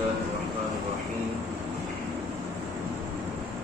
الله الرحمن الرحيم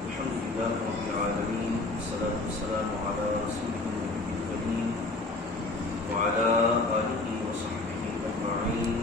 الحمد لله رب العالمين والصلاة والسلام على رسوله النبي الكريم وعلى آله وصحبه أجمعين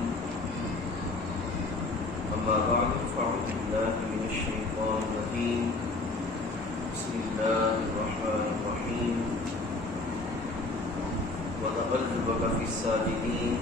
أما بعد فأعوذ بالله من الشيطان الرجيم بسم الله الرحمن الرحيم وتقلبك في الساجدين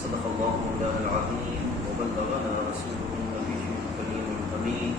صدق الله مولانا العظيم وبلغنا رسوله النبي الكريم الأمين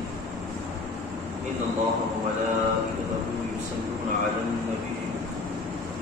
إن الله وملائكته يصلون على النبي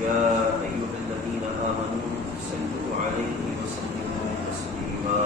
يا أيها الذين آمنوا صلوا عليه وسلموا تسليما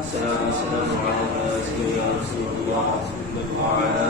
السلام عليك يا رسول الله وعلى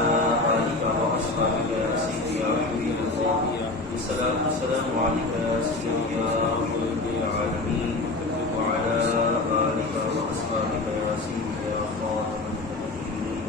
آلك وأصحابك يا سيدي يا حبيب الله السلام عليك يا سيدي يا رب العالمين وعلى آلك وأصحابك يا سيدي يا خاتم النبيين.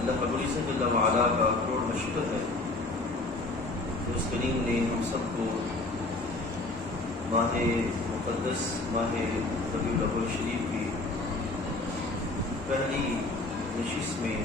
اللہ رب العزت جل وعلا کا کروڑ شکر ہے کہ اس کریم نے ہم سب کو ماہ مقدس ماہ ربیع الاول شریف کی پہلی نشست میں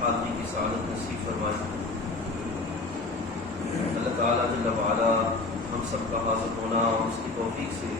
حاضری کی سعادت نصیب فرمائی. اللہ تعالیٰ جل وعلا ہم سب کا حاضر ہونا اور اس کی توفیق سے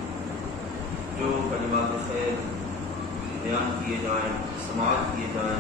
جو کلمات خیر بیان کیے جائیں سماعت کیے جائیں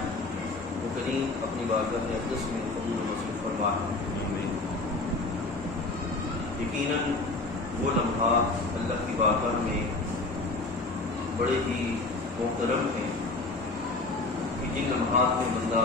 وہ کریم اپنی بارگاہ اقدس میں قبول و منظور فرمائے. یقیناً وہ لمحات اللہ کی بارگاہ میں بڑے ہی محترم ہیں کہ جن لمحات میں بندہ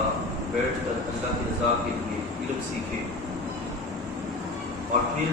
بیٹھ کر اللہ کی رضا کے لیے علم سیکھے اور پھر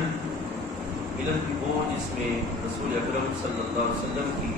علم کی وہ جس میں رسول اکرم صلی اللہ علیہ وسلم کی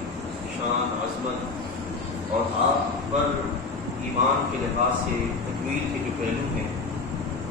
شان عظمت اور آپ پر ایمان کے لحاظ سے تکمیل کے جو پہلو ہیں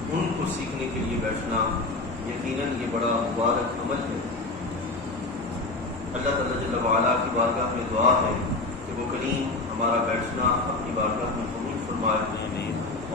ان کو سیکھنے کے لیے بیٹھنا یقیناً یہ بڑا مبارک عمل ہے. اللہ تعالیٰ جل وعلا کی بارگاہ میں دعا ہے کہ وہ کریم ہمارا بیٹھنا اپنی بارگاہ میں قبول فرمائے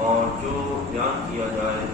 اور جو بیان کیا جائے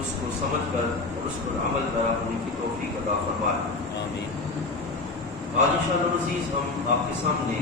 اس کو سمجھ کر اور اس پر عمل کرا ہونے کی توفیق عطا فرمائے. آمین. آج انشاءاللہ عزیز ہم آپ کے سامنے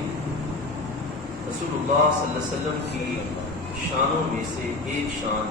رسول اللہ صلی اللہ علیہ وسلم کی شانوں میں سے ایک شان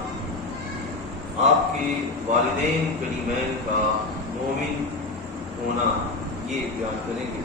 آپ کے والدین کریمین کا مومن ہونا یہ بیان کریں گے.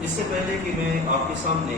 اس سے پہلے کہ میں آپ کے سامنے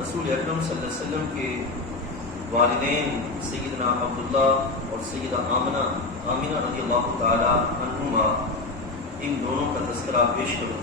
رسول اکرم صلی اللہ علیہ وسلم کے والدین سیدنا عبداللہ اور سیدہ آمنہ رضی اللہ تعالی عنہما ان دونوں کا تذکرہ پیش کروں.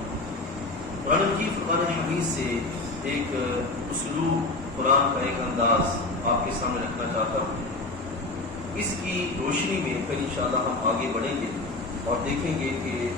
قرآن مجید فرقان حمید سے ایک اسلوب قرآن کا ایک انداز آپ کے سامنے رکھنا چاہتا ہوں. اس کی روشنی میں پھر انشاءاللہ ہم آگے بڑھیں گے اور دیکھیں گے کہ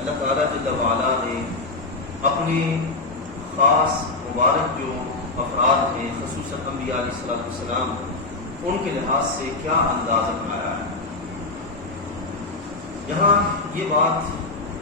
اللہ تعالیٰ جل وعلا نے اپنے خاص مبارک جو افراد ہیں خصوصاً انبیاء علیہ السلام ان کے لحاظ سے کیا انداز اپنایا ہے. یہاں یہ بات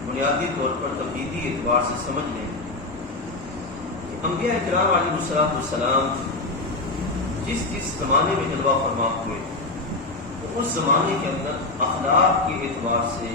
بنیادی طور پر تمہیدی اعتبار سے سمجھ لیں کہ انبیاء کرام علیہ السلام جس زمانے میں جلوہ فرما ہوئے تو اس زمانے کے اندر اخلاق کے اعتبار سے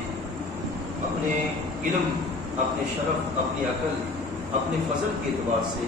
اپنے علم اپنے شرف اپنی عقل اپنے فضل کے اعتبار سے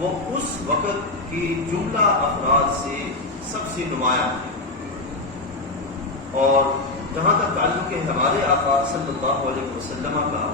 وہ اس وقت کی جملہ افراد سے سب سے نمایاں ہے. اور جہاں تک تعلق ہے ہمارے آقا صلی اللہ علیہ وسلم کا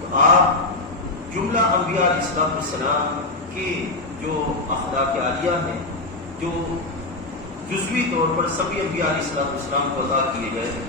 تو آپ جملہ انبیاء علیہ السلام کے جو اخلاق عالیہ ہیں جو جزوی طور پر سبھی انبیاء علیہ السلام کو عطا کیے گئے ہیں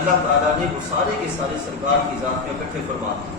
اللہ تعالیٰ نے وہ سارے کے سارے سرکار کی ذات میں اکٹھے فرما دیے.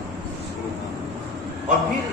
اور پھر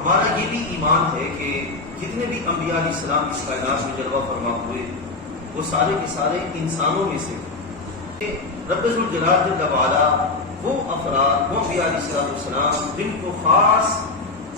ہمارا یہ بھی ایمان ہے کہ جتنے بھی انبیاء علیہ السلام اس کائنات میں جلوہ فرما ہوئے وہ سارے کے سارے انسانوں میں سے رب ذوالجلال جل وعلا وہ افراد وہ انبیاء علیہ السلام جن کو خاص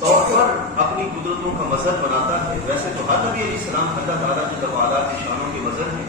طور پر اپنی قدرتوں کا مظہر بناتا ہے. ویسے تو ہر نبی علیہ السلام اللہ تعالیٰ جل وعلا کی شانوں کے مظہر ہیں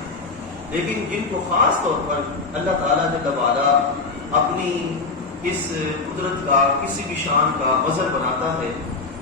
لیکن جن کو خاص طور پر اللہ تعالیٰ جل وعلا اپنی اس قدرت کا کسی بھی شان کا مظہر بناتا ہے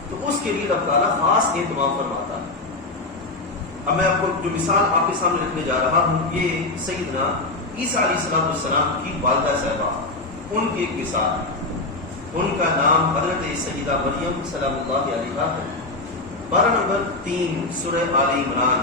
تو اس کے لیے اللہ تعالیٰ خاص اہتمام فرماتا ہے. اب میں آپ کو جو مثال آپ کے سامنے رکھنے جا رہا ہوں یہ سیدنا عیسیٰ علیہ السلام کی والدہ صاحبہ ان کے ایک مثال ہے. ان کا نام حضرت سیدہ مریم سلام اللہ علیہا ہے. پارہ نمبر 3 سورہ آل عمران.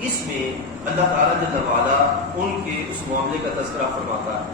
اس میں اللہ تعالیٰ جل وعلا ان کے اس معاملے کا تذکرہ فرماتا ہے.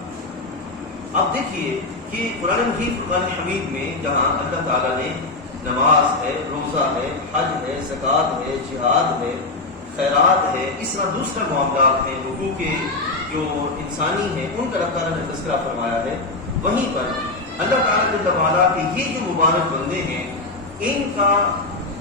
آپ دیکھیے کہ قرآن مجید فرقان حمید میں جہاں اللہ تعالیٰ نے نماز ہے، روزہ ہے، حج ہے، زکوٰۃ ہے، جہاد ہے، خیرات ہے، اس طرح دوسرے معاملات ہیں، حقوق کے جو انسانی ہیں ان کا اللہ تعالیٰ نے تذکرہ فرمایا ہے، وہیں پر اللہ تعالیٰ جل وعلا کے یہ جو مبارک بندے ہیں ان کا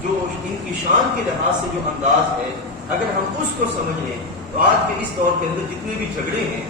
جو ان کی شان کے لحاظ سے جو انداز ہے، اگر ہم اس کو سمجھ لیں تو آج کے اس دور کے اندر جتنے بھی جھگڑے ہیں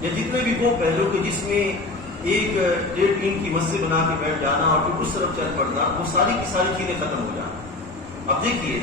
یا جتنے بھی وہ پہلو کے جس میں ایک 1.5 ٹین کی مسجد بنا کے بیٹھ جانا اور پھر اس طرف چل پڑنا، وہ ساری کی ساری چیزیں ختم ہو جائیں. اب دیکھیے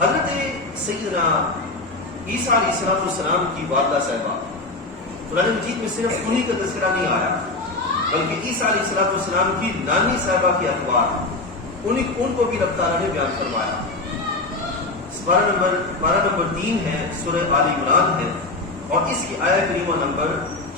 حضرت سیدنا عیسیٰ علیہ السلام کی والدہ صاحبہ، قرآن مجید میں صرف انہی کا تذکرہ نہیں آیا بلکہ عیسیٰ علیہ السلام کی نانی صاحبہ کے اخبار ان کو بھی رب تعالیٰ نے بیان فرمایا. پارہ نمبر 3 ہے، سورہ آل عمران ہے اور اس کی آیت کریمہ نمبر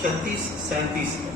36-37 ہے.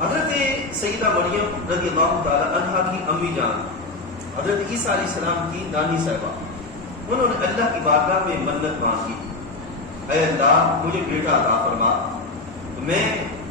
حضرت سیدہ مریم رضی اللہ تعالی عنہا کی امی جان حضرت عیسیٰ علیہ السلام کی نانی صاحبہ، انہوں نے اللہ کی بارگاہ میں منت مانگی، اے اللہ مجھے بیٹا عطا فرما، میں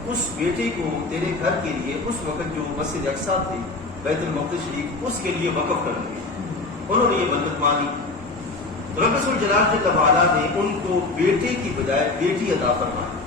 اس بیٹے کو تیرے گھر کے لیے اس وقت جو مسجد اقصیٰ تھی بیت المقدس شریف اس کے لیے وقف کروں گی. انہوں نے یہ منت مانی. رب ذوالجلال جل وعلا نے ان کو بیٹے کی بجائے بیٹی عطا فرمائی.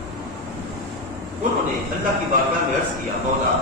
انہوں نے اللہ کی بارگاہ میں عرض کیا، مولا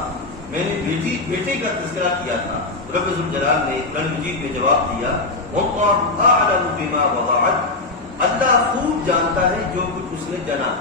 میں نے بیٹے کا تذکرہ کیا تھا. رب ذوالجلال نے قرآن مجید میں جواب دیا، واللہ اعلم بما وضعت، اللہ خوب جانتا ہے جو کچھ اس نے جنا.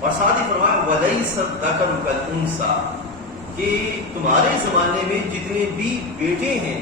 اور ساتھ ہی فرمایا ولیس الذکر کالانثی، کہ تمہارے زمانے میں جتنے بھی بیٹے ہیں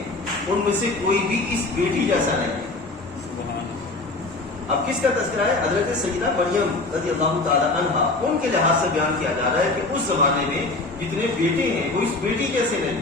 ان میں سے کوئی بھی اس بیٹی جیسا نہیں. اب کس کا تذکرہ ہے؟ حضرت سیدہ مریم رضی اللہ تعالی عنہا، ان کے لحاظ سے بیان کیا جا رہا ہے کہ اس زمانے میں جتنے بیٹے ہیں وہ اس بیٹی جیسے نہیں.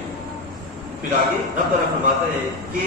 پھر آگے رب تعالیٰ فرماتا ہے کہ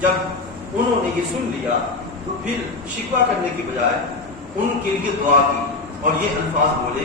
جب انہوں نے یہ سن لیا تو پھر شکوہ کرنے کی بجائے ان کے لیے دعا کی اور یہ الفاظ بولے،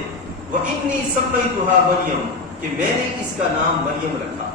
وَإِنِّي سَمَّيْتُهَا مَرْيَمَ، کہ میں نے اس کا نام مریم رکھا.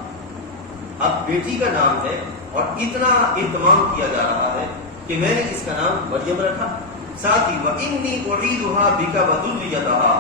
اب بیٹی کا نام ہے اور اتنا اہتمام کیا جا رہا ہے کہ میں نے اس کا نام مریم رکھا. ساتھ ہی وَإِنِّي أُعِيدُهَا بِكَ وَذُرِّيَّتَهَا،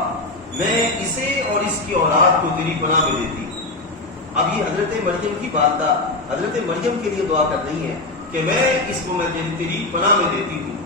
میں اسے اور اس کی اولاد کو تیری پناہ میں دیتی. اب یہ حضرت مریم کی والدہ حضرت مریم کے لیے دعا کر رہی ہے کہ میں اس کو میں تیری پناہ میں دیتی ہوں.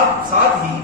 اب ساتھ ہی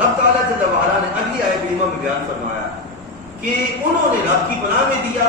رب تعالیٰ جل وعلا نے اگلی آیت کریمہ میں بیان فرمایا کہ انہوں نے رب کی پناہ میں دیا،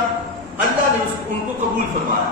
اللہ نے ان کو قبول فرمایا.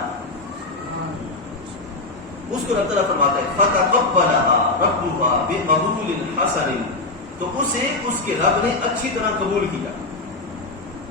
اس کو رب تعالیٰ فرماتا ہے فَتَقَبَّلَهَا رَبُّهَا بِقَبُولٍ حَسَنٍ، تو اسے اس کے رب نے اچھی طرح قبول کیا.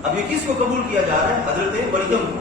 اب یہ کس کو قبول کیا جا رہا ہے؟ حضرت مریم کو.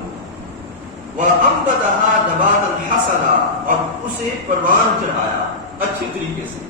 وَأَنبَتَهَا نَبَاتًا حَسَنًا، اور اسے پروان چڑھایا اچھے طریقے سے.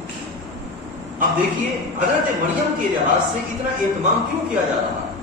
اب دیکھیے حضرت مریم کے لحاظ سے اتنا اہتمام کیوں کیا جا رہا ہے؟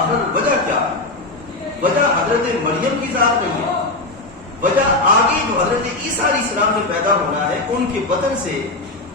آخر وجہ کیا ہے؟ وجہ حضرت مریم کی ذات نہیں ہے، وجہ آگے جو حضرت عیسیٰ علیہ السلام میں پیدا ہونا ہے ان کے وطن سے،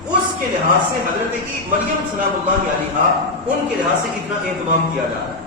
اس کے لحاظ سے حضرت مریم سلام اللہ علیہا ان کے لحاظ سے اتنا اہتمام کیا جا رہا ہے.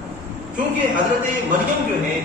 کیونکہ حضرت مریم جو ہے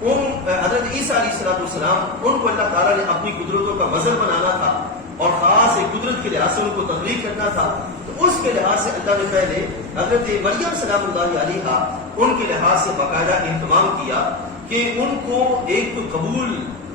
حضرت عیسیٰ علیہ السلام ان کو اللہ تعالیٰ نے اپنی قدرتوں کا مظہر بنانا تھا اور خاص ایک قدرت کے لحاظ سے ان کو تخلیق کرنا تھا. تو اس کے لحاظ سے اللہ نے پہلے حضرت مریم سلام اللہ علیہا ان کے لحاظ سے باقاعدہ اہتمام کیا کہ ان کو ایک تو قبول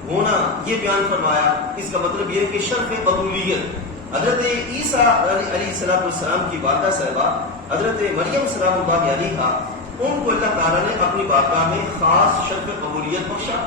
ہونا یہ بیان فرمایا. اس کا مطلب یہ ہے کہ شرف قبولیت. حضرت عیسیٰ علیہ السلام کی والدہ صاحبہ حضرت مریم سلام اللہ علیہا ان کو اللہ تعالیٰ نے اپنی بارگاہ میں خاص شرف قبولیت بخشا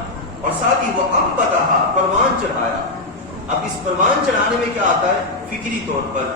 اور ساتھ ہی وہ انبتها پروان چڑھایا. اب اس پروان چڑھانے میں کیا آتا ہے؟ فکری طور پر،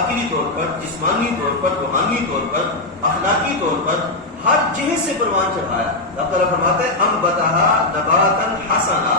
عقلی طور پر، جسمانی طور پر، روحانی طور پر، اخلاقی طور پر، ہر جہت سے پروان چڑھایا. اللہ تعالیٰ فرماتا ہے انبتها نباتا حسنا،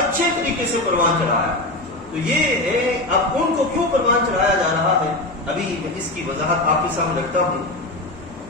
اچھے طریقے سے پروان چڑھایا. تو یہ ہے اب ان کو کیوں پروان چڑھایا جا رہا ہے، ابھی میں اس کی وضاحت آپ کے سامنے رکھتا ہوں.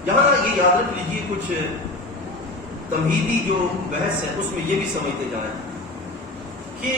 یہاں یہ یاد رکھ لیجیے کچھ تمہیدی جو بحث ہے اس میں یہ بھی سمجھتے جائیں کہ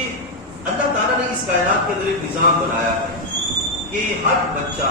اللہ تعالیٰ نے اس کائنات کے اندر ایک نظام بنایا ہے کہ ہر بچہ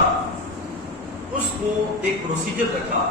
اس کو ایک پروسیجر رکھا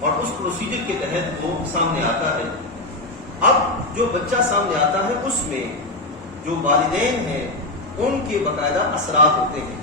اور اس پروسیجر کے تحت وہ سامنے آتا ہے. اب جو بچہ سامنے آتا ہے اس میں جو والدین ہیں ان کے باقاعدہ اثرات ہوتے ہیں،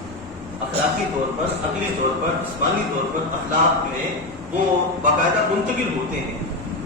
اخلاقی طور پر، عقلی طور پر، جسمانی طور پر اخلاق میں وہ باقاعدہ منتقل ہوتے ہیں.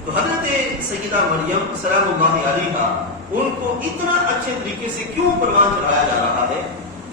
تو حضرت سیدہ مریم سلام اللہ علیہا ان کو اتنا اچھے طریقے سے کیوں پروان چڑھایا جا رہا ہے؟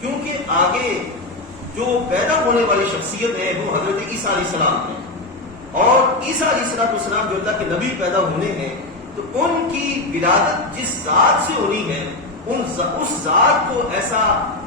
کیونکہ آگے جو پیدا ہونے والی شخصیت ہے وہ حضرت عیسیٰ علیہ السلام ہے، اور عیسیٰ علیہ السلام جو اللہ کے نبی پیدا ہونے ہیں تو ان کی ولادت جس ذات سے ہونی ہے اس ذات کو ایسا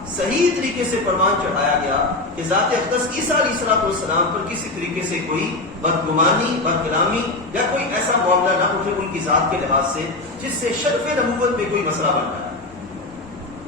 صحیح طریقے سے پروان چڑھایا گیا کہ ذات اقدس عیسیٰ علیہ السلام پر کسی طریقے سے کوئی بدگمانی، بدکلامی یا کوئی ایسا معاملہ نہ اٹھے ان کی ذات کے لحاظ سے جس سے شرف نبوت میں کوئی مسئلہ بن جائے.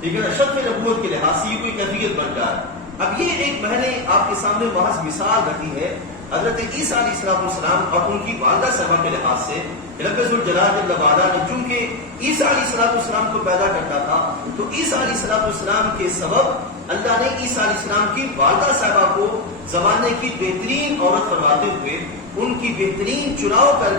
ٹھیک ہے نا، شرف نبوت کے لحاظ سے یہ کوئی کیفیت بن جائے. اب یہ ایک میں نے آپ کے سامنے محض مثال رکھی ہے حضرت عیسیٰ علیہ السلام اور ان کی والدہ صاحبہ کے لحاظ سے. رب ذوالجلال جل وعلا نے چونکہ عیسیٰ علیہ السلام کو پیدا کرتا تھا تو عیسیٰ علیہ السلام کے سبب اللہ نے عیسیٰ علیہ السلام کی والدہ صاحبہ کو زمانے کی بہترین عورت فرماتے ہوئے ان کی بہترین چناؤ کر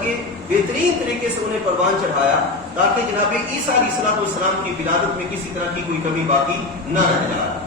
کے بہترین طریقے سے انہیں پروان چڑھایا تاکہ جناب عیسیٰ علیہ السلام کی ولادت میں کسی طرح کی کوئی کمی باقی نہ رہ جائے.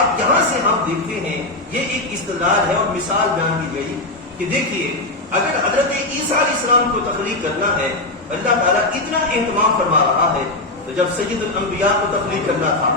اب یہاں سے ہم دیکھتے ہیں یہ ایک استدلال ہے اور مثال بیان کی گئی کہ دیکھیے اگر حضرت عیسیٰ علیہ السلام کو تخلیق کرنا ہے، اللہ تعالیٰ اتنا اہتمام فرما رہا ہے، تو جب سید الانبیاء کو تخلیق کرنا تھا،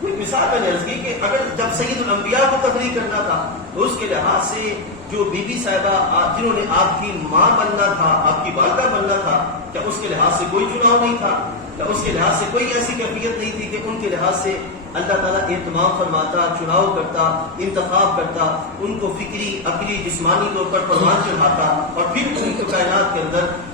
کوئی مثال میں نے عرض کی کہ اگر جب سید الانبیاء کو تخلیق کرنا تھا تو اس کے لحاظ سے جو بی بی صاحبہ جنہوں نے آپ کی ماں بننا تھا، آپ کی والدہ بننا تھا، کیا اس کے لحاظ سے کوئی چناؤ نہیں تھا؟ کیا اس کے لحاظ سے کوئی ایسی کیفیت نہیں تھی کہ ان کے لحاظ سے اللہ تعالیٰ اہتمام فرماتا، چناؤ کرتا، انتخاب کرتا، ان کو فکری، عقلی، جسمانی طور پر پروان چڑھاتا اور پھر ان کو کائنات کے اندر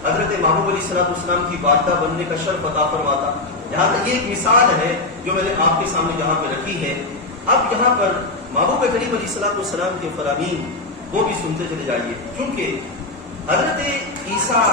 حضرت محبوب علیہ السلام کی والدہ بننے کا شرف عطا فرماتا؟ لہٰذا یہ ایک مثال ہے جو میں نے آپ کے سامنے یہاں پہ رکھی ہے. اب یہاں پر محبوب کریم علیہ السلام کے فرامین وہ بھی سنتے چلے جائیے، کیونکہ حضرت عیسیٰ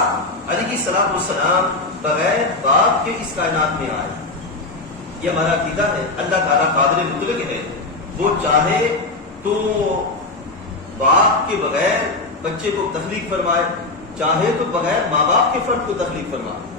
علیہ السلام بغیر باپ کے اس کائنات میں آئے. یہ ہمارا عقیدہ ہے. اللہ تعالیٰ قادر مطلق ہے، وہ چاہے تو باپ کے بغیر بچے کو تخلیق فرمائے، چاہے تو بغیر ماں باپ کے فرد کو تخلیق فرمائے.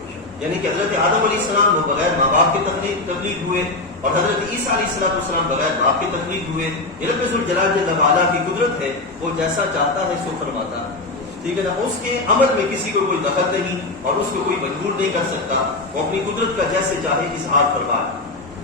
یعنی کہ حضرت آدم علیہ السلام وہ بغیر ماں باپ کے تخلیق ہوئے اور حضرت عیسیٰ علیہ السلام بغیر باپ کے تخلیق ہوئے. رب ذوالجلال جل وعلا کی قدرت ہے، وہ جیسا چاہتا ہے سو فرماتا ہے. ٹھیک ہے نا، اس کے عمل میں کسی کو کوئی دخل نہیں اور اس کو کوئی مجبور نہیں کر سکتا، وہ اپنی قدرت کا جیسے چاہے اظہار فرمائے.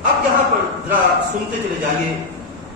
اب یہاں پر ذرا سنتے چلے جائیے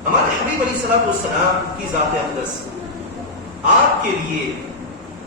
ہمارے حبیب علیہ السلام کی ذات اقدس. آپ کے لیے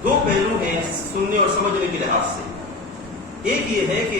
دو پہلو ہیں سننے اور سمجھنے کے لحاظ سے. ایک یہ ہے کہ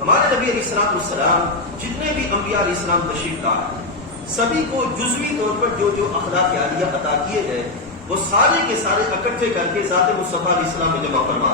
ہمارے نبی علیہ السلام جتنے بھی انبیاء علیہ السلام تشریف لائے سبھی کو جزوی طور پر جو جو اخلاق عالیہ عطا کیے گئے وہ سارے کے سارے اکٹھے کر کے ذات مصطفیٰ علیہ السلام میں جمع فرما.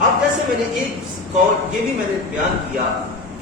اب جیسے میں نے ایک قول یہ بھی میں نے بیان کیا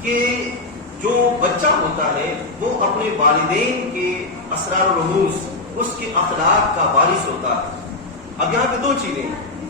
کہ جو بچہ ہوتا ہے وہ اپنے والدین کے اسرار و رموز، اس کے اخلاق کا وارث ہوتا ہے. اب یہاں پہ دو چیزیں،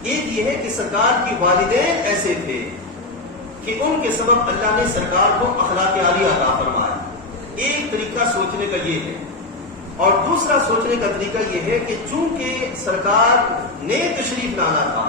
ایک یہ ہے کہ سرکار کے والدین ایسے تھے کہ ان کے سبب اللہ نے سرکار کو اخلاق عالیہ عطا فرمایا. ایک طریقہ سوچنے کا یہ ہے، اور دوسرا سوچنے کا طریقہ یہ ہے کہ چونکہ سرکار نے تشریف لانا تھا،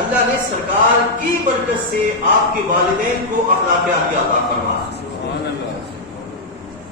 اللہ نے سرکار کی برکت سے آپ کے والدین کو اخلاق عالیہ عطا فرمایا.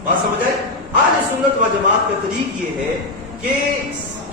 بات سمجھ آئے؟ اہل سنت و جماعت کا طریق یہ ہے کہ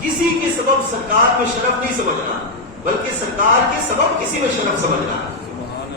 کسی کے سبب سرکار میں شرف نہیں سمجھنا بلکہ سرکار کے سبب کسی میں شرف سمجھنا.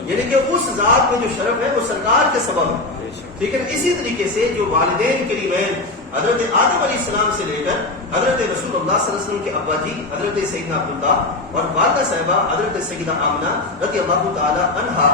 یعنی کہ اس ذات میں جو شرف ہے وہ سرکار کے سبب ہے. ٹھیک ہے، اسی طریقے سے جو والدین کریمین حضرت آدم علیہ السلام سے لے کر حضرت رسول اللہ صلی اللہ علیہ وسلم کے ابا جی حضرت سیدنا عبداللہ اور والدہ صاحبہ حضرت سیدہ آمنہ رضی اللہ تعالی عنہا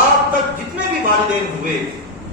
آپ تک جتنے بھی والدین ہوئے،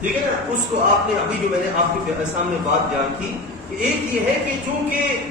ٹھیک ہے نا، اس کو آپ نے ابھی جو میں نے آپ کے سامنے بات بیان کی کہ ایک یہ ہے کہ چونکہ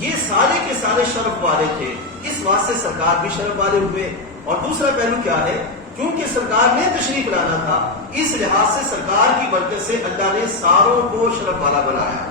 یہ سارے کے سارے شرف والے تھے اس واسطے سرکار بھی شرف والے ہوئے. اور دوسرا پہلو کیا ہے، کیونکہ سرکار نے تشریف لانا تھا اس لحاظ سے سرکار کی برکت سے اللہ نے ساروں کو شرف والا بنایا.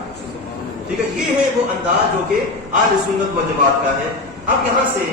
ٹھیک ہے، یہ ہے وہ انداز جو کہ اہل سنت و جماعت کا ہے. اب یہاں سے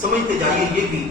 سمجھتے جائیے یہ بھی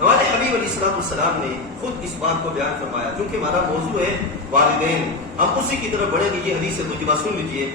ہمارے حبیب علیہ السلام نے خود اس بات کو بیان فرمایا. چونکہ ہمارا موضوع ہے والدین، ہم اسی کی طرف بڑھیں گے. یہ حدیث ترجمہ سن لیجیے.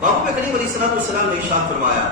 محبوب کریم علیہ السلام نے ارشاد فرمایا،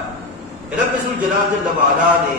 رب ذوالجلال جل وعلا نے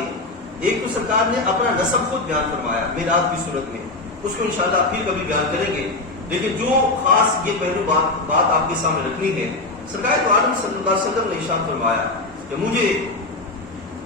ایک تو سرکار نے اپنا نسب خود بیان فرمایا میلاد کی صورت میں، اس کو انشاءاللہ پھر کبھی بیان کریں گے، لیکن جو خاص یہ پہلو بات آپ کے سامنے رکھنی ہے، سرکار تو عالم صلی اللہ علیہ وسلم نے ارشاد فرمایا کہ مجھے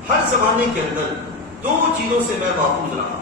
ہر زمانے کے اندر دو چیزوں سے میں محفوظ رہا،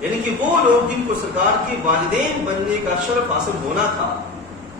یعنی کہ وہ لوگ جن کو سرکار کے والدین بننے کا شرف حاصل ہونا تھا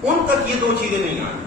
ان تک یہ دو چیزیں نہیں آئیں،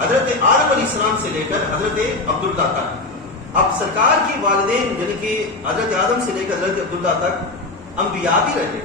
حضرت آدم علیہ السلام سے لے کر حضرت عبداللہ تک۔ اب سرکار کے والدین یعنی کہ حضرت آدم سے لے کر حضرت عبداللہ تک انبیاء بھی رہے،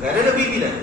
غیر نبی بھی رہے۔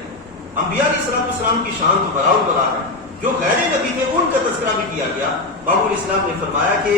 انبیاء علیہ السلام کی شان تو براؤ برا ہے، جو غیر نبی تھے ان کا تذکرہ بھی کیا گیا۔ بابو علیہ السلام نے فرمایا کہ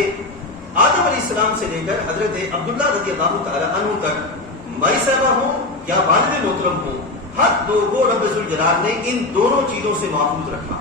آدم علیہ السلام سے لے کر حضرت عبداللہ رضی اللہ تعالی عنہ تک مائی صاحبہ ہوں یا والد محترم ہوں، ہر دو کو رب ذوالجلال نے ان دونوں چیزوں سے محفوظ رکھا۔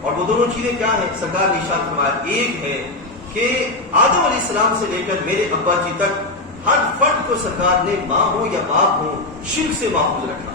اور وہ دونوں چیزیں کیا ہیں؟ سرکار نے ارشاد فرمایا، ایک ہے کہ آدم علیہ السلام سے لے کر میرے ابا جی تک ہر فرد کو سرکار نے ماں ہو یا باپ ہو شرک سے محفوظ رکھا،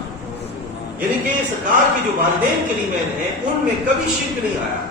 یعنی کہ سرکار کے جو والدین کریمین ہیں ان میں کبھی شرک نہیں آیا۔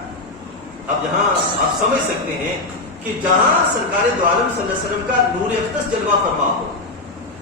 اب یہاں آپ سمجھ سکتے ہیں کہ جہاں سرکار دو عالم صلی اللہ علیہ وسلم کا نور اقدس جلوہ فرما ہو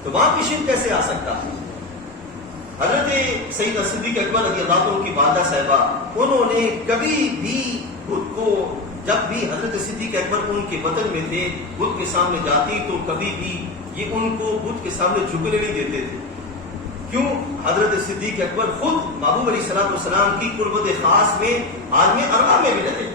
تو وہاں کی شرک کیسے آ سکتا ہے؟ حضرت سیدنا صدیق اکبر رضی اللہ عنہ کی والدہ صاحبہ، انہوں نے کبھی بھی بت کو، جب بھی حضرت صدیق اکبر ان کے وطن میں تھے بت کے سامنے جاتی تو کبھی بھی یہ ان کو بت کے سامنے جھکنے نہیں دیتے تھے۔ کیوں؟ حضرت صدیق اکبر خود محبوب علیہ السلام کی قربت خاص میں عالم ارواح میں بھی رہے،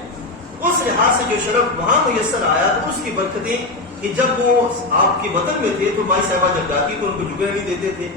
اس لحاظ سے جو شرف وہاں میسر آیا تو اس کی برکتیں کہ جب وہ آپ کے وطن میں تھے تو مائی صاحبہ جب جاتی تو ان کو جھکنے نہیں دیتے تھے۔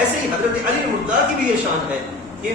ایسے ہی حضرت علی مرتضیٰ کی بھی یہ شان ہے کہ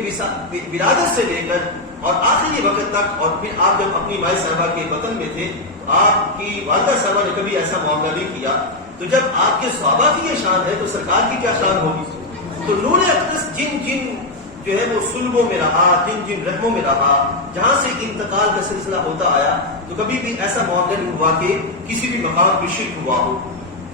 ولادت سے لے کر اور آخری وقت تک، اور پھر آپ جب اپنی مائی صاحبہ کے وطن میں تھے آپ کی والدہ صاحبہ نے کبھی ایسا معاملہ نہیں کیا، تو جب آپ کے صحابہ کی یہ شان ہے تو سرکار کی کیا شان ہوگی؟ تو نور اقدس جن جن جو ہے وہ سلبوں میں رہا، جن جن رحموں میں رہا، جہاں سے انتقال کا سلسلہ ہوتا آیا تو کبھی بھی ایسا معاملہ نہیں ہوا کہ کسی بھی مقام پہ شرک ہوا ہو۔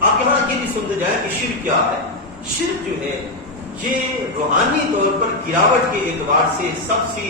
آپ یہاں یہ بھی سنتے جائیں کہ شرک کیا ہے۔ شرک جو ہے یہ روحانی طور پر گراوٹ کے اعتبار سے سب سے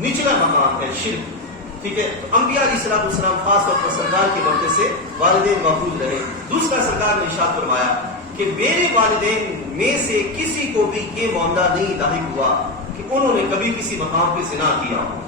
نچلا مقام ہے شرک، ٹھیک ہے۔ تو انبیاء علیہ السلام خاص طور پر سرکار کے وقت سے والدین محفوظ رہے۔ دوسرا سرکار نے ارشاد فرمایا کہ میرے والدین میں سے کسی کو بھی یہ معاملہ نہیں لاحق ہوا کہ انہوں نے کبھی کسی مقام پہ زنا کیا ہو،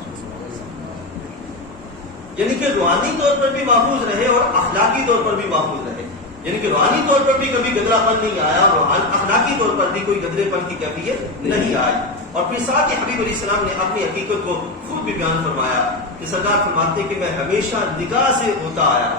یعنی کہ روحانی طور پر بھی محفوظ رہے اور اخلاقی طور پر بھی محفوظ رہے، یعنی کہ روحانی طور پر بھی کبھی گدرا پن نہیں آیا، اور اخلاقی طور پر بھی کوئی گدرے پن کی کیفیت نہیں آئی۔ اور پھر ساتھ ہی حبیب علیہ السلام نے اپنی حقیقت کو خود بھی بیان فرمایا کہ سرکار فرماتے کہ میں ہمیشہ نکاح سے ہوتا آیا،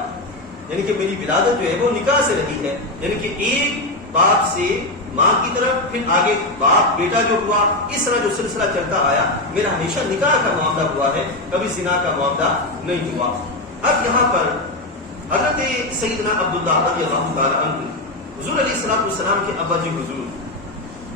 یعنی کہ میری ولادت جو ہے وہ نکاح سے رہی ہے، یعنی کہ ایک باپ سے ماں کی طرف، پھر آگے باپ بیٹا جو ہوا، اس طرح جو سلسلہ چلتا آیا، میرا ہمیشہ نکاح کا معاملہ ہوا ہے، کبھی زنا کا معاملہ نہیں ہوا۔ اب یہاں پر حضرت سیدنا عبداللہ رضی اللہ تعالی عنہ حضور علیہ السلام کے ابا جی حضور،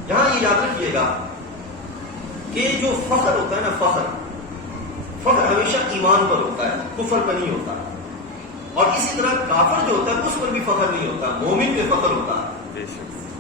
یہاں یہ یاد رکھیے گا کہ جو فخر ہوتا ہے نا، فخر ہمیشہ ایمان پر ہوتا ہے، کفر پر نہیں ہوتا، اور اسی طرح کافر جو ہوتا ہے اس پر بھی فخر نہیں ہوتا، مومن پہ فخر ہوتا ہے۔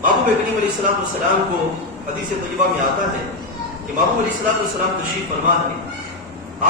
محبوب کریم علیہ السلام کو حدیث طیبہ میں آتا ہے کہ محبوب علیہ السلام تشریف فرما ہے،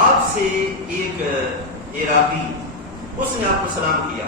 آپ سے ایک عرابی، اس نے آپ کو سلام کیا،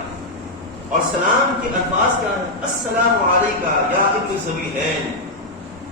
اور سلام کے الفاظ کیا ہے؟ السلام علیکہ یا ابن ذبیحین،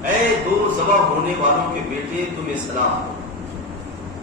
اے دو ذبح ہونے والوں کے بیٹے تمہیں سلام ہو۔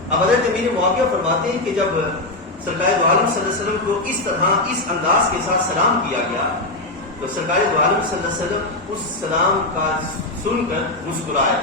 اب حضرت امیر معاویہ فرماتے ہیں کہ جب سرکار دو عالم صلی اللہ علیہ وسلم کو اس طرح اس انداز کے ساتھ سلام کیا گیا تو سرکار دو عالم صلی اللہ علیہ وسلم اس سلام کا سن کر مسکرائے،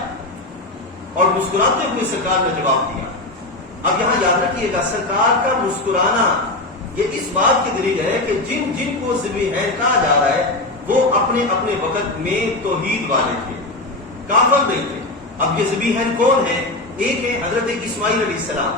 اور مسکراتے ہوئے سرکار نے جواب دیا۔ اب یہاں یاد رکھیے گا، سرکار کا مسکرانا یہ اس بات کی دلیل ہے کہ جن جن کو ذبیحین کہا جا رہا ہے وہ اپنے اپنے وقت میں توحید والے تھے، کافر نہیں تھے۔ اب یہ ذبیحین کون ہیں؟ ایک ہے حضرت اسماعیل علیہ السلام،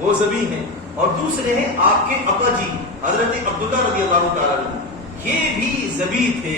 وہ ذبیح ہیں، اور دوسرے ہیں آپ کے ابا جی حضرت عبداللہ رضی اللہ تعالیٰ عنہ، یہ بھی ذبیح تھے۔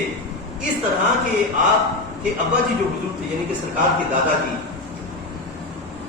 اس طرح کے آپ کے ابا جی جو بزرگ تھے، یعنی کہ سرکار کے دادا جی،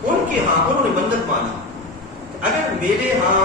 ان کے ہاں انہوں نے منت مانی اگر میرے ہاں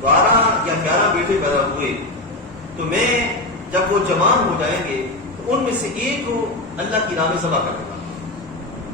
12 یا 11 بیٹے پیدا ہوئے تو میں جب وہ جوان ہو جائیں گے تو ان میں سے ایک کو اللہ کی راہ میں ذبح کروں گا۔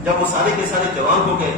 جب وہ سارے کے سارے جوان ہو گئے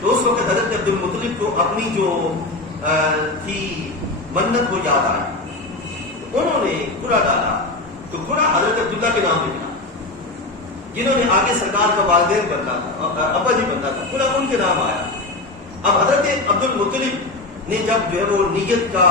تو اس وقت حضرت عبد المطلب کو اپنی جو کی منت وہ یاد آئی، انہوں نے قرہ ڈالا، تو قرہ حضرت عبداللہ کے نام لکھا، جنہوں نے آگے سرکار کا والدین بننا تھا، ابا جی بننا تھا، قرہ ان کے نام آیا۔ اب حضرت عبد المطلب نے جب جو ہے وہ نیت کا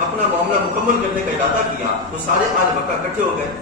اپنا معاملہ مکمل کرنے کا ارادہ کیا تو سارے آل مکہ اکٹھے ہو گئے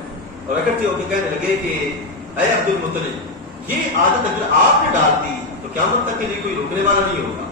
اور اکٹھے ہو کے کہنے لگے کہ اے عبد المطلب، یہ عادت اگر آپ نے ڈال دی تو قیامت تک کے لیے کوئی روکنے والا نہیں ہوگا،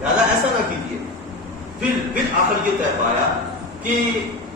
لہٰذا ایسا نہ کیجیے۔ پھر آخر یہ طے پایا کہ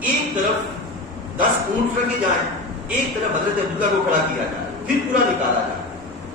ایک طرف 10 اونٹ رکھے جائیں، ایک طرف حضرت عبداللہ کو کھڑا کیا جائے، پھر پورا نکالا جائے۔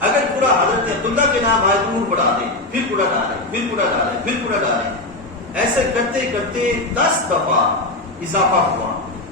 اگر پورا حضرت عبداللہ کے نام آئے تو اونٹ بڑھا دیں، پھر پورا ڈالیں، پھر پورا ڈالیں، پھر پورا ڈالیں۔ ایسے کرتے کرتے 10 دفعہ اضافہ ہوا،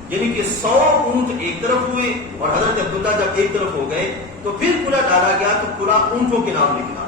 یعنی کہ 100 اونٹ ایک طرف ہوئے اور حضرت عبداللہ جب ایک طرف ہو گئے تو پھر پورا ڈالا گیا تو پورا اونٹوں کے نام نکلا۔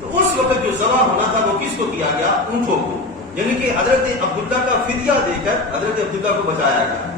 تو اس وقت جو ذبح ہونا تھا وہ کس کو کیا گیا؟ اونٹوں کو، یعنی کہ حضرت عبداللہ کا فدیہ دے کر حضرت عبداللہ کو بچایا گیا۔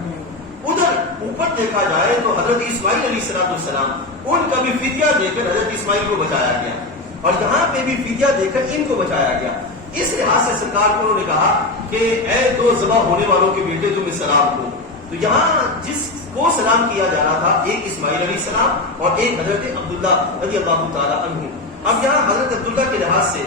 ادھر اوپر دیکھا جائے تو حضرت اسماعیل علیہ السلام ان کا بھی فدیہ دے کر حضرت اسماعیل کو بچایا گیا، اور یہاں پہ بھی فدیہ دے کر ان کو بچایا گیا۔ اس لحاظ سے سرکار کو انہوں نے کہا کہ اے 2 ذبح ہونے والوں کے بیٹے تمہیں سلام ہو۔ تو یہاں جس کو سلام کیا جا رہا تھا ایک اسماعیل علیہ السلام اور ایک حضرت عبداللہ رضی اللہ تعالیٰ عنہ۔ اب یہاں حضرت عبداللہ کے لحاظ سے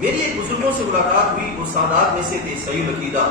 میری ایک بزرگوں سے ملاقات ہوئی، وہ سادات میں سے تھے صحیح العقیدہ،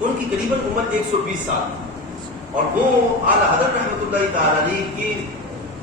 ان کی قریباً عمر 120 سال، اور وہ اعلیٰ حضرت رحمۃ اللہ تعالیٰ علیہ کی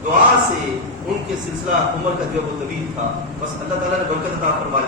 دعا سے ان کے سلسلہ عمر کا جو وہ طویل تھا، بس اللہ تعالیٰ نے برکت عطا فرمائی۔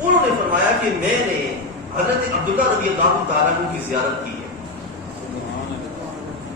انہوں نے فرمایا کہ میں نے حضرت عبداللہ رضی اللہ تعالیٰ عنہ کی زیارت کی ہے،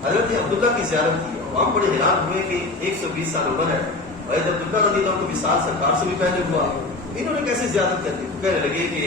حضرت عبداللہ کی زیارت کی ہے۔ وہاں بڑے حیران ہوئے کہ 120 سال عمر ہے، حضرت عبداللہ رضی اللہ عنہ کو وصال سرکار سے بھی پہلے ہوا، انہوں نے کیسے زیارت کر دی؟ کہنے لگے کہ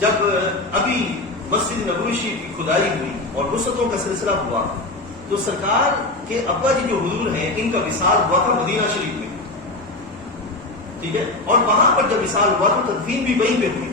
جب ابھی مسجد نبوی شریف کی کھدائی ہوئی اور وسعتوں کا سلسلہ ہوا تو سرکار کے ابا جی جو حضور ہیں ان کا وصال ہوا تھا مدینہ شریف میں، ٹھیک ہے، اور وہاں پر جب وصال ہوا تو تدفین بھی وہیں پہ ہوئی،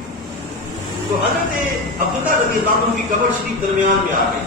تو حضرت عبداللہ رضی اللہ عنہ کی قبر شریف درمیان میں آ گئی،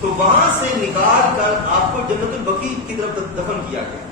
تو وہاں سے نکال کر آپ کو جنت البقیع کی طرف دفن کیا گیا۔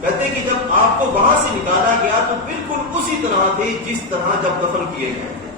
کہتے ہیں کہ جب آپ کو وہاں سے نکالا گیا تو بالکل اسی طرح تھے جس طرح جب دفن کیے گئے تھے،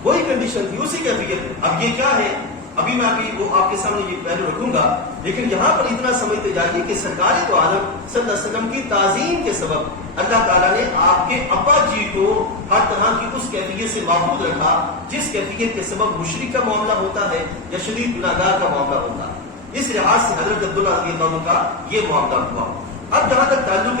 وہی کنڈیشن تھی، اسی کیفیت۔ اب یہ کیا ہے، ابھی میں وہ آپ کے سامنے یہ پہلے رکھوں گا، لیکن یہاں پر اتنا سمجھتے جائیے کہ سرکار تو عالم صلی اللہ علیہ وسلم کی تعظیم کے سبب اللہ تعالیٰ نے آپ کے ابا جی کو ہر طرح کی اس کیفیت سے محفوظ رکھا جس کیفیت کے سبب مشرک کا معاملہ ہوتا ہے یا شدید گناہگار کا معاملہ ہوتا ہے۔ اس لحاظ سے حضرت عبداللہ رضی اللہ عنہ کا یہ معاملہ ہوا۔ اب جہاں تک تعلق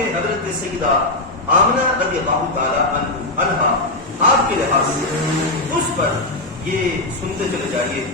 ہے حضرت سیدہ آمنہ رضی اللہ تعالیٰ عنہا، آپ کے لحاظ سے اس پر یہ سنتے چلے جائیے۔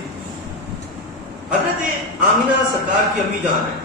حضرت آمنہ سرکار کی امی جان ہے،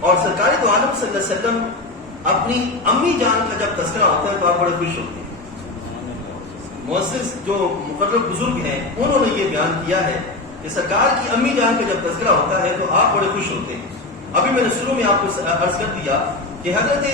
اور سرکار تو عالم صلی اللہ علیہ وسلم اپنی امی جان کا جب تذکرہ ہوتا ہے تو آپ بڑے خوش ہوتے ہیں۔ مؤسس جو مقرر بزرگ ہیں انہوں نے یہ بیان کیا ہے کہ سرکار کی امی جان کا جب تذکرہ ہوتا ہے تو آپ بڑے خوش ہوتے ہیں۔ ابھی میں نے شروع میں آپ کو عرض کر دیا کہ حضرت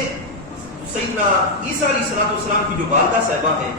سیدنا عیسیٰ علیہ السلام کی جو والدہ صاحبہ ہیں،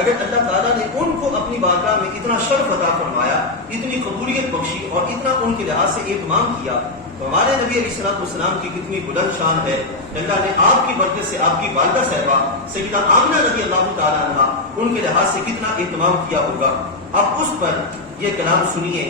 اگر اللہ تعالیٰ نے ان کو اپنی بارگاہ میں اتنا شرف عطا فرمایا، اتنی قبولیت بخشی اور اتنا ان کے لحاظ سے اہتمام کیا، تو ہمارے نبی علیہ السلام کی کتنی بلند شان ہے۔ اللہ نے آپ کی برکت سے آپ کی والدہ صاحبہ سیدہ آمنہ رضی اللہ تعالیٰ عنہ ان کے لحاظ سے کتنا اہتمام کیا ہوگا۔ اب اس پر یہ کلام سنیے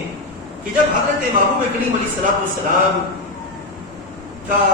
کہ جب حضرت محبوب کریم علیہ السلام کا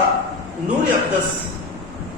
نور اقدس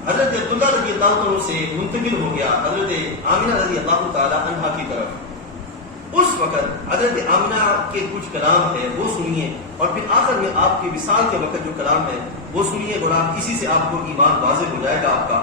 حضرت عبداللہ رضی اللہ عنہ سے منتقل ہو گیا حضرت آمنہ رضی اللہ تعالی عنہا کی طرف، اس وقت حضرت آمنہ کے کچھ کلام ہے وہ سنیے، اور پھر آخر میں آپ کے وصال کے وقت جو کلام ہے وہ سنیے، اور آپ اسی سے آپ کو ایمان واضح ہو جائے گا آپ کا۔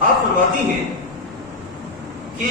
آپ فرماتی ہیں کہ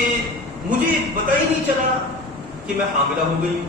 مجھے پتہ ہی نہیں چلا کہ میں حاملہ ہو گئی،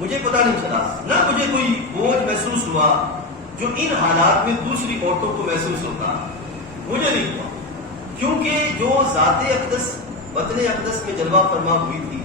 مجھے پتہ نہیں چلا، نہ مجھے کوئی بوجھ محسوس ہوا جو ان حالات میں دوسری عورتوں کو محسوس ہوتا، مجھے نہیں ہوا، کیونکہ جو ذات اقدس وطن اقدس میں جلوہ فرما ہوئی تھی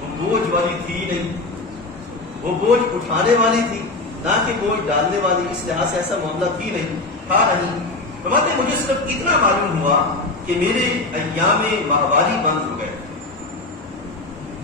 وہ بوجھ والی تھی نہیں، وہ بوجھ اٹھانے والی تھی نہ کہ بوجھ ڈالنے والی، اس لحاظ سے ایسا معاملہ تھی نہیں۔ فرماتے مجھے صرف اتنا معلوم ہوا کہ میرے ایام ماہواری بند ہو گئے،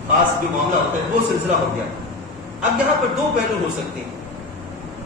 خاص جو معاملہ ہوتا ہے وہ سلسلہ ہو گیا۔ اب یہاں پر دو پہلو ہو سکتے ہیں،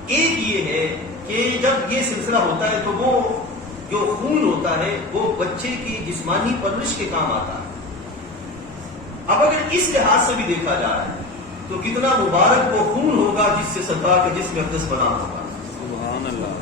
ایک یہ ہے کہ جب یہ سلسلہ ہوتا ہے تو وہ جو خون ہوتا ہے وہ بچے کی جسمانی پرورش کے کام آتا ہے. اب اگر اس لحاظ سے بھی دیکھا جائے تو کتنا مبارک وہ خون ہوگا جس سے سرکار کا جسم اقدس بنا ہوگا. سبحان اللہ.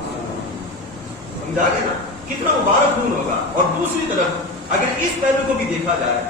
سمجھا گیا نا, کتنا مبارک خون ہوگا. اور دوسری طرف اگر اس پہلو کو بھی دیکھا جائے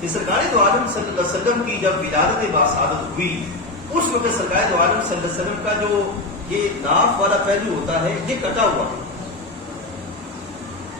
کہ سرکار دو عالم صلی اللہ علیہ وسلم کی جب ولادت باسعادت ہوئی اس وقت سرکار دو عالم صلی اللہ علیہ وسلم کا جو یہ ناف والا پہلو ہوتا ہے یہ کٹا ہوا تھا,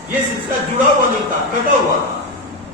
یہ سلسلہ جڑا ہوا نہیں تھا, کٹا ہوا تھا.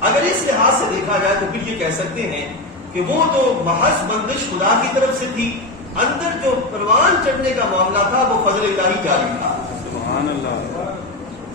اگر اس لحاظ سے دیکھا جائے تو پھر یہ کہہ سکتے ہیں کہ وہ تو محض بندش خدا کی طرف سے تھی, اندر جو پروان چڑھنے کا معاملہ تھا وہ فضل الہی جاری تھا. سبحان اللہ.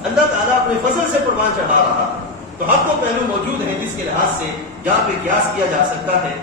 اللہ تعالیٰ اپنے فضل سے پروان چڑھا رہا. تو ہر وہ پہلو موجود ہیں جس کے لحاظ سے جہاں پہ قیاس کیا جا سکتا ہے.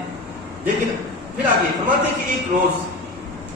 لیکن پھر آگے فرماتے کہ ایک روز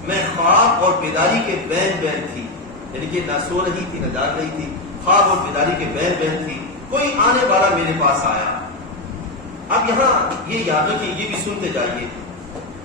میں خواب اور بیداری کے بین بین تھی, یعنی کہ نہ سو رہی تھی نہ جاگ رہی تھی, خواب اور بیداری کے بین بین تھی. کوئی آنے والا میرے پاس آیا. اب یہاں یہ یاد رکھیے, یہ بھی سنتے جائیے.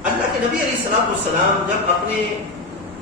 اللہ کے نبی علیہ الصلوۃ والسلام جب اپنے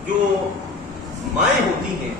جو مائیں ہوتی ہیں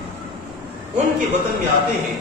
ان کے وطن میں آتے ہیں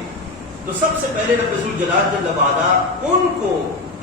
تو سب سے پہلے رب ذوالجلال جل وعلا ان کو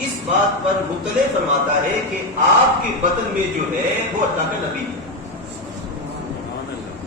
اس بات پر مطلع فرماتا ہے کہ آپ کے وطن میں جو ہے وہ اللہ کا نبی ہے.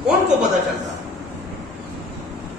ان کو پتہ چلتا ہے.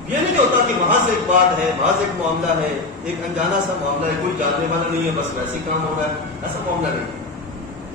یہ نہیں ہوتا کہ وہاں سے ایک بات ہے, وہاں سے ایک معاملہ ہے, ایک انجانا سا معاملہ ہے, کوئی جاننے والا نہیں ہے, بس ویسے کام ہو رہا ہے, ایسا معاملہ نہیں.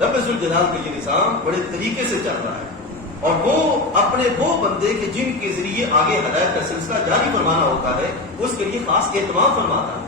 رب ذوالجلال کا یہ نظام بڑے طریقے سے چل رہا ہے اور وہ اپنے وہ بندے کے جن کے ذریعے آگے ہدایت کا سلسلہ جاری فرمانا ہوتا ہے اس کے لیے خاص اہتمام فرماتا ہے.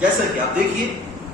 جیسا کہ آپ دیکھیے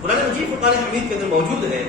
قرآن مجید فرقان حمید کے اندر موجود ہے.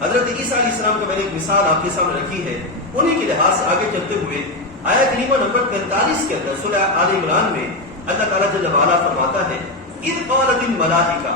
حضرت عیسیٰ علیہ السلام کا میں نے ایک مثال آپ کے سامنے رکھی ہے. انہی کے لحاظ سے آگے چلتے ہوئے آیت کریمہ نمبر 45 کے اندر سورہ آل عمران میں اللہ تعالیٰ جل وعلا فرماتا ہے اذ قالت الملائکہ,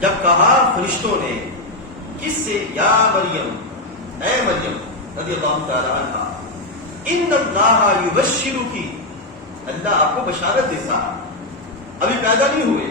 جب کہا فرشتوں نے کس سے, یا مریم, اے مریم رضی اللہ تعالی عنہ, ان اللہ یبشرکی, اللہ آپ کو بشارت دیتا. ابھی پیدا نہیں ہوئے,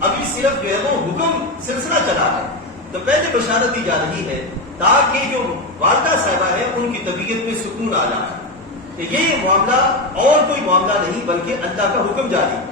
ابھی صرف جو ہے وہ حکم سلسلہ چلا ہے, تو پہلے بشارت دی جا رہی ہے تاکہ جو والدہ صاحبہ ہے ان کی طبیعت میں سکون آ جائے کہ یہ معاملہ اور کوئی معاملہ نہیں بلکہ اللہ کا حکم جاری ہے,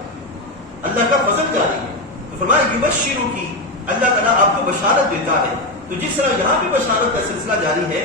اللہ کا فضل جاری ہے. تو فرمایا یبشرکی, اللہ تعالیٰ آپ کو بشارت دیتا ہے. تو جس طرح یہاں بھی بشارت کا سلسلہ جاری ہے,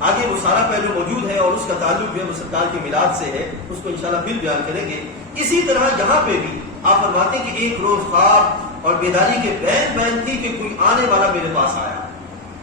آگے وہ سارا پہلو موجود ہے اور اس کا تعلق جو ہے وہ سرکار کی میلاد سے ہے, اس کو انشاءاللہ پھر بیان کریں گے. اسی طرح یہاں پہ بھی آپ فرماتے ہیں کہ ایک روز خواب اور بیداری کے بین بین تھی کہ کوئی آنے والا میرے پاس آیا.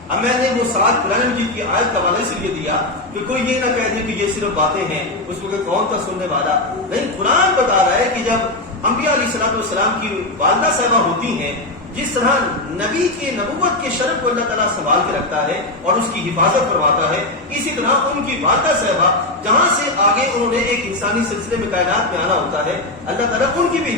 اب میں نے وہ ساتھ قرآن مجید کی آیت کا حوالے سے یہ دیا کہ کوئی یہ نہ کہہ دے کہ یہ صرف باتیں ہیں, اس کو کہ کون تھا سننے والا. نہیں, قرآن بتا رہا ہے کہ جب انبیاء علیہ الصلوۃ والسلام کی والدہ صاحبہ ہوتی ہیں, جس طرح نبی کے نبوت کے شرف کو اللہ تعالیٰ سنبھال کے رکھتا ہے اور اس کی حفاظت فرماتا ہے, اسی طرح ان کی والدہ صاحبہ جہاں سے آگے انہوں نے ایک انسانی سلسلے میں کائنات میں آنا ہوتا ہے, اللہ تعالیٰ ان کی بھی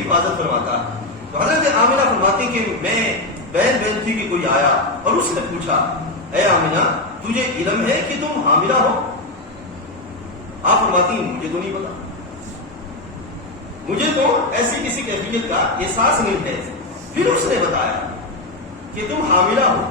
حفاظت فرماتا ہے. تو حضرت آمنہ فرماتی کہ میں بین بین تھی کہ کوئی آیا اور اس نے پوچھا, اے آمنہ تجھے علم ہے کہ تم حاملہ ہو؟ آپ فرماتی ہیں مجھے تو نہیں پتا, مجھے تو ایسی کسی کیفیت کا احساس نہیں ہے. پھر اس نے بتایا کہ تم حاملہ ہو,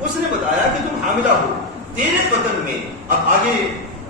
اس نے بتایا کہ تم حاملہ ہو تیرے وطن میں. اب آگے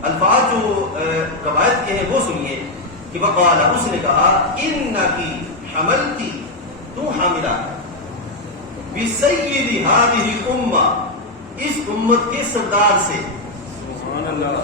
الفاظ جو روایت کے ہیں وہ سنیے کہ وقال, اس نے کہا انکی حملتی, تو حاملہ ہے, بسید ہذہ الامہ, اس امت کے سردار سے. سبحان اللہ.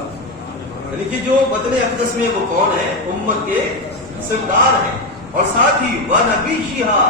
یعنی کہ جو وطن اقدس میں وہ کون ہے, امت کے سردار ہیں, اور ساتھ ہی وَنَبِيِّهَا,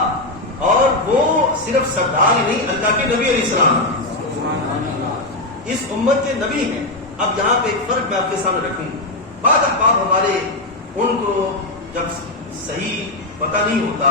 اور وہ صرف سردار ہی نہیں, اللہ کے نبی علیہ السلام اس امت کے نبی ہیں. اب یہاں پہ ایک فرق میں آپ کے سامنے رکھوں. بعض احباب ہمارے ان کو جب صحیح پتہ نہیں ہوتا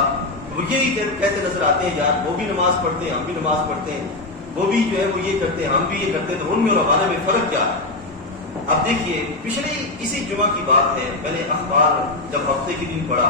وہ یہی کہتے نظر آتے ہیں, یار وہ بھی نماز پڑھتے ہیں, ہم بھی نماز پڑھتے ہیں, وہ بھی جو ہے وہ یہ کرتے ہیں, ہم بھی یہ کرتے ہیں, تو ان میں اور ہمارے میں فرق کیا ہے؟ اب دیکھیے پچھلے اسی جمعہ کی بات ہے, میں نے اخبار جب ہفتے کے دن پڑھا,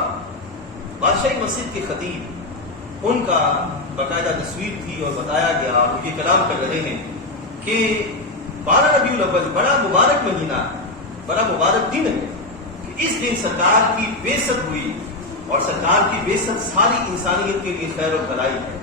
بادشاہی مسجد کے خطیب ان کا باقاعدہ تصویر تھی اور بتایا گیا اور وہ یہ کلام کر رہے ہیں کہ 12 ربیع الاول بڑا مبارک مہینہ, بڑا مبارک دن ہے کہ اس دن سرکار کی بعثت ہوئی, اور سرکار کی بعثت ساری انسانیت کے لیے خیر و بھلائی ہے.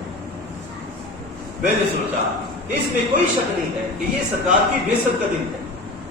میں نے سوچا کہ اس میں کوئی شک نہیں ہے کہ یہ سرکار کی بعثت کا دن ہے,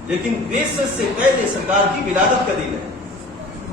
لیکن بعثت سے پہلے سرکار کی ولادت کا دن ہے.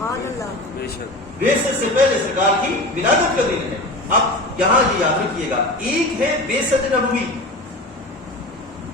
بعثت سے پہلے سرکار کی ولادت کا دن ہے. اب یہاں یہ یاد رکھیے گا، ایک ہے بعثت نبوی،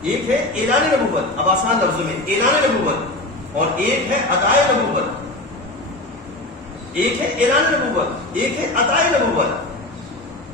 ایک ہے اعلان نبوت، اب آسان لفظوں میں اعلان نبوت، اور ایک ہے عطائے نبوت. ایک ہے اعلان نبوت، ایک ہے عطائے نبوت.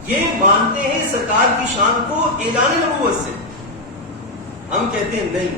یہ مانتے ہیں سرکار کی شان کو اعلان نبوت سے. ہم کہتے ہیں نہیں،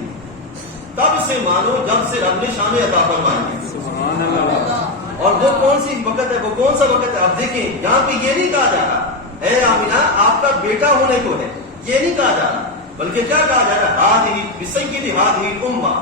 تب سے مانو جب سے رب نے شان عطا فرمائی. سبحان اللہ. اور وہ کون سی وقت ہے، وہ کون سا وقت ہے؟ اب دیکھیں یہاں پہ یہ نہیں کہا جا رہا اے آمینہ آپ کا بیٹا ہونے کو ہے، یہ نہیں کہا جا رہا، بلکہ کیا کہا جا رہا ہے؟ ہادی بسید ہادی الامہ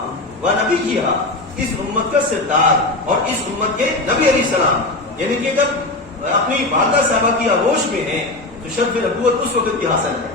و نبیھا، اس امت کا سردار اور اس امت کے نبی علیہ السلام. یعنی کہ جب اپنی والدہ صاحبہ کی آغوش میں ہیں تو شرف نبوت اس وقت کی حاصل ہے.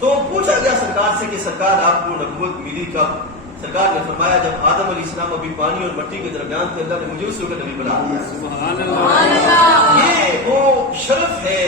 تو پوچھا گیا سرکار سے کہ سرکار آپ کو نبوت ملی کب؟ سرکار نے فرمایا جب آدم علیہ السلام ابھی پانی اور مٹی کے درمیان تھے، اللہ نے مجھے اس وقت نبی بنا دیا. سبحان اللہ. یہ وہ شرف ہے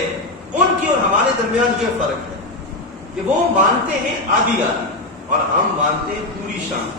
ان کی اور ہمارے درمیان. یہ فرق ہے کہ وہ مانتے ہیں آدھی آدھی اور ہم مانتے ہیں پوری شان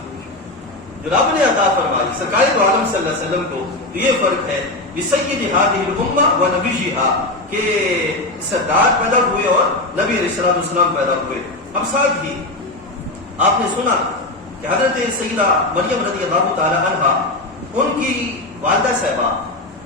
جو رب نے عطا فرمائی سرکار دو عالم صلی اللہ علیہ وسلم کو. تو یہ فرق ہے بسید ہادی الامہ و نبیھا کہ سردار پیدا ہوئے اور نبی علیہ السلام پیدا ہوئے. اب ساتھ ہی آپ نے سنا کہ حضرت سیدہ مریم رضی اللہ تعالی عنہا ان کی والدہ صاحبہ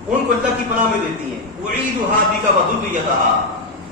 ان کو اللہ کی پناہ میں دیتی ہیں. اعیدھا بک و ذریتھا،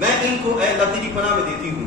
میں ان کو اے اللہ تیری پناہ میں دیتی ہوں.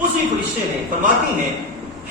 اسی فرشتے نے فرماتی ہیں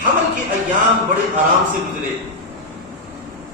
حمل کے ایام بڑے آرام سے گزرے،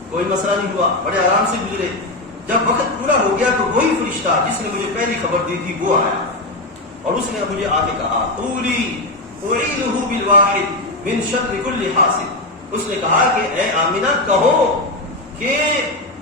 کوئی مسئلہ نہیں ہوا، بڑے آرام سے گزرے. جب وقت پورا ہو گیا تو وہی فرشتہ جس نے مجھے پہلی خبر دی تھی وہ آیا اور اس نے مجھے آ کے کہا قولی اعیدہ بالواحد من شر کل حاسد. اس نے کہا کہ اے آمینہ کہو کہ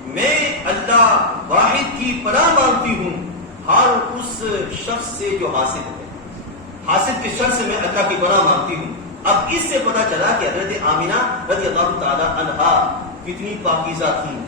میں اللہ واحد کی پناہ مانگتی ہوں ہر اس شخص سے جو حاسد ہے، حاسد کے شر سے میں اللہ کی پناہ مانگتی ہوں. اب اس سے پتہ چلا کہ حضرت آمینہ رضی اللہ تعالی عنہا کتنی پاکیزہ تھیں،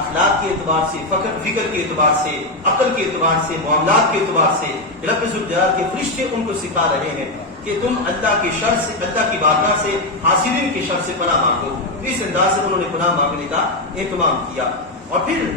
اخلاق کے اعتبار سے، فکر کے اعتبار سے، عقل کے اعتبار سے، معاملات کے اعتبار سے. رب ذوالجلال کے فرشتے ان کو سکھا رہے ہیں کہ تم اللہ کے شر سے، اللہ کی بارگاہ سے حاسدین کے شر سے پناہ مانگو. اس انداز سے انہوں نے پناہ مانگنے کا اہتمام کیا. اور پھر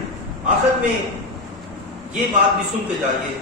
آخر میں یہ بات بھی سنتے جائیے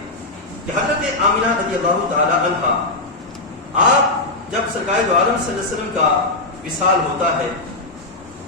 کہ حضرت آمینہ رضی اللہ تعالی عنہا آپ جب سرکار دو عالم صلی اللہ علیہ وسلم کا وصال ہوتا ہے،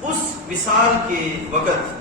اس وصال کے وقت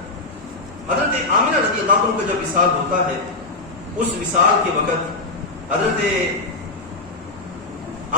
حضرت آمینہ رضی اللہ عنہ کا جب وصال ہوتا ہے، اس وصال کے وقت حضرت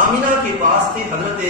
آمینہ کے پاس تھے حضرت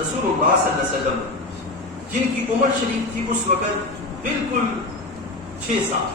رسول اللہ صلی اللہ علیہ وسلم جن کی عمر شریف تھی اس وقت بالکل 6 سال،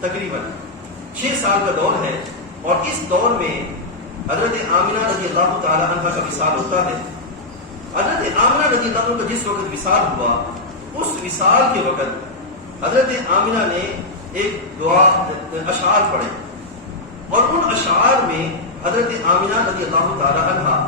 تقریباً 6 سال کا دور ہے. اور اس دور میں حضرت آمینہ رضی اللہ تعالی عنہ کا وصال ہوتا ہے. حضرت آمینہ رضی اللہ عنہ کا جس وقت وصال ہوا، اس وصال کے وقت حضرت آمینہ نے ایک دعا اشعار پڑھے اور ان اشعار میں حضرت آمینہ رضی اللہ تعالی عنہ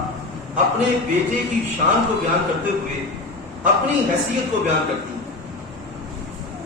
اپنے بیٹے کی شان کو بیان کرتے ہوئے اپنی حیثیت کو بیان کرتی ہیں.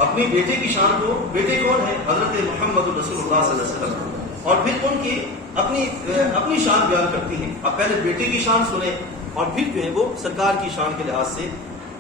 اپنی بیٹے کی شان کو، بیٹے کون ہے؟ حضرت محمد رسول اللہ صلی اللہ علیہ وسلم. اور پھر ان کی اپنی شان بیان کرتی ہیں. اب پہلے بیٹے کی شان سنیں اور پھر جو ہے وہ سرکار کی شان کے لحاظ سے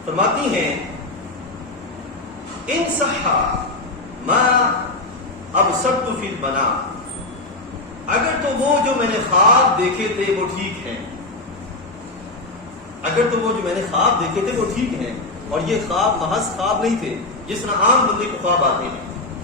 فرماتی ہیں ان صح ما ابصرت فی المنام، اگر تو وہ جو میں نے خواب دیکھے تھے وہ ٹھیک ہیں، اگر تو وہ جو میں نے خواب دیکھے تھے وہ ٹھیک ہیں. اور یہ خواب محض خواب نہیں تھے جس طرح عام بندے کو خواب آتے ہیں،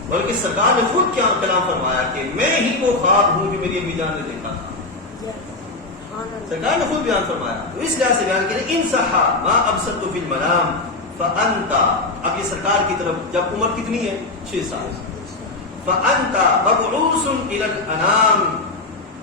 بلکہ سرکار نے خود کیا کلام فرمایا کہ میں ہی وہ خواب ہوں جو میری امی جان نے دیکھا تھا. سرکار نے خود بیان فرمایا. تو اس لحاظ سے بیان کریں ان صح ما ابصرت فی المنام فانت. اب یہ سرکار کی طرف جب عمر کتنی ہے؟ 6 سال. فانت مبعوث الی الانام،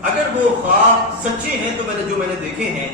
اگر وہ خواب سچے ہیں تو جو میں نے دیکھے ہیں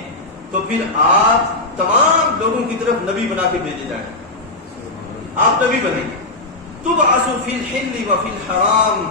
تو پھر آپ تمام لوگوں کی طرف نبی بنا کے بھیجے جائیں. آپ نبی بنیں گے. تبعث فی الحل و فی الحرام،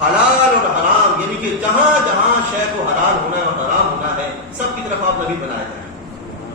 حلال اور حرام یعنی کہ جہاں جہاں شے کو حلال ہونا ہے اور حرام ہونا ہے سب کی طرف آپ نبی بنائے جائیں،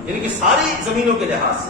یعنی کہ ساری زمینوں کے لحاظ سے.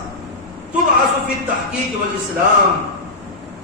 تبعث فی التحقیق والاسلام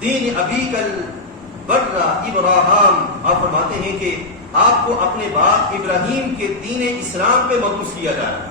دین ابیک البر ابراہیم. آپ فرماتے ہیں کہ آپ کو اپنے باپ ابراہیم کے دین اسلام پہ مبعوث کیا جائے.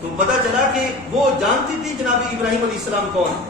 تو پتہ چلا کہ وہ جانتی تھی جناب ابراہیم علیہ السلام کون،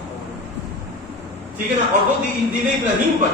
ٹھیک ہے نا، اور وہ دین ابراہیم پر.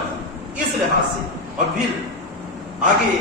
اس لحاظ سے. اور پھر آگے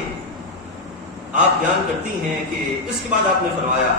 آپ بیان کرتی ہیں کہ اس کے بعد آپ نے فرمایا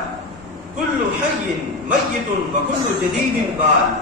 کل حی میت وکل جدید بال،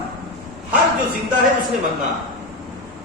ہر جو زندہ ہے اس نے مرنا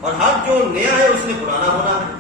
اور ہر جو نیا ہے اس نے پرانا ہونا ہے.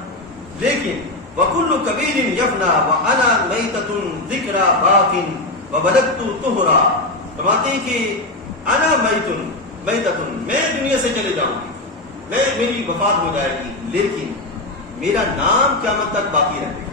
لیکن وکل کبیر یفنا وانا میتۃ ذکری باق وبلغت طہرا، فرماتے ہیں کہ انا میتۃ، میں دنیا سے چلے جاؤں گی، میری وفات ہو جائے گی، لیکن میرا نام قیامت تک باقی رہے گا.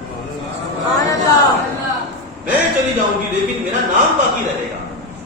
میں چلی جاؤں گی لیکن میرا نام باقی رہے گا.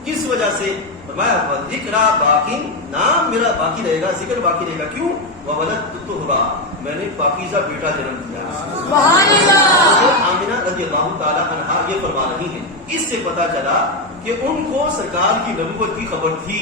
کس وجہ سے؟ فرمایا ذکر باقی، نام میرا باقی رہے گا، ذکر باقی رہے گا. کیوں؟ وولدت طہرا، میں نے پاکیزہ بیٹا جنم دیا. سبحان اللہ. آمنہ رضی اللہ تعالی عنہا یہ فرما رہی ہیں. اس سے پتا چلا کہ ان کو سرکار کی نبوت کی خبر تھی،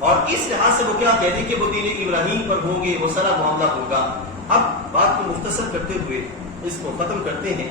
اور اس لحاظ سے وہ کیا کہتے کہ وہ دین ابراہیم پر ہوں گے، وہ سارا معاملہ ہوگا. اب بات کو مختصر کرتے ہوئے اس کو ختم کرتے ہیں.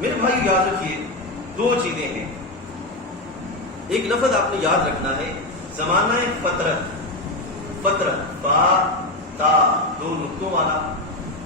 میرے بھائی یاد رکھیے دو چیزیں ہیں. ایک لفظ آپ نے یاد رکھنا ہے، زمانہ فترت، فترت با تا دو نقطوں والا،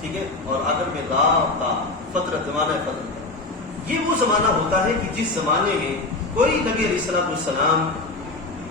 ٹھیک ہے، اور آخر میں را تا، فترت، زمانہ فترت. یہ وہ زمانہ ہوتا ہے کہ جس زمانے میں کوئی نبی علیہ السلام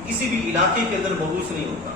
کسی بھی علاقے کے اندر مبعوث نہیں ہوتا،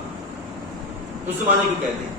اس زمانے کو کہتے ہیں.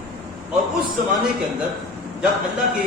اور اس زمانے کے اندر جب اللہ کے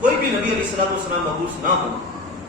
کوئی بھی نبی علیہ السلام مبعوث نہ ہو،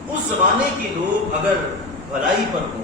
اس زمانے کے لوگ اگر بھلائی پر ہوں،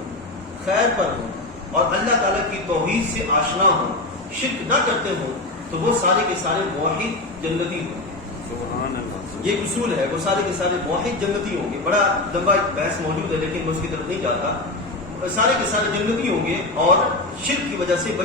خیر پر ہوں، اور اللہ تعالیٰ کی توحید سے آشنا ہوں، شرک نہ کرتے ہوں، تو وہ سارے کے سارے موحد جنتی ہوں گے. یہ اصول ہے، وہ سارے کے سارے موحد جنتی ہوں گے. بڑا لمبا بحث موجود ہے لیکن میں اس کی طرف نہیں جاتا. سارے کے سارے جنتی ہوں گے، اور شرک کی وجہ سے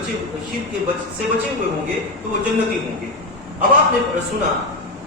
سے بچے ہوئے ہوں گے تو وہ جنتی ہوں گے. اب آپ نے سنا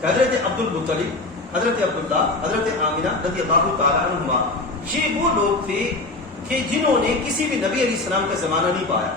حضرت عبد المطلب، حضرت عبداللہ، حضرت آمنہ رضی اللہ تعالیٰ عنہما، یہ وہ لوگ تھے کہ جنہوں نے کسی بھی نبی علیہ السلام کا زمانہ نہیں پایا.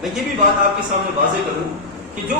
میں یہ بھی بات آپ کے سامنے واضح کروں کہ جو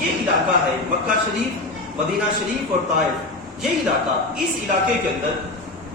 یہ علاقہ ہے مکہ شریف، مدینہ شریف اور طائف، یہ علاقہ، اس علاقے کے اندر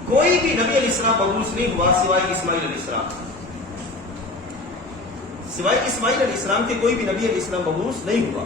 کوئی بھی نبی علیہ السلام مبعوث نہیں ہوا سوائے اسماعیل علیہ السلام. سوائے اسماعیل علیہ السلام کے کوئی بھی نبی علیہ السلام مبعوث نہیں ہوا.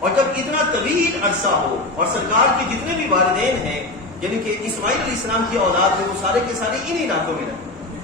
اور جب اتنا طویل عرصہ ہو اور سرکار کے جتنے بھی والدین ہیں، یعنی کہ اسماعیل علیہ السلام کی اولاد ہے، وہ سارے کے سارے ان علاقوں میں رہے،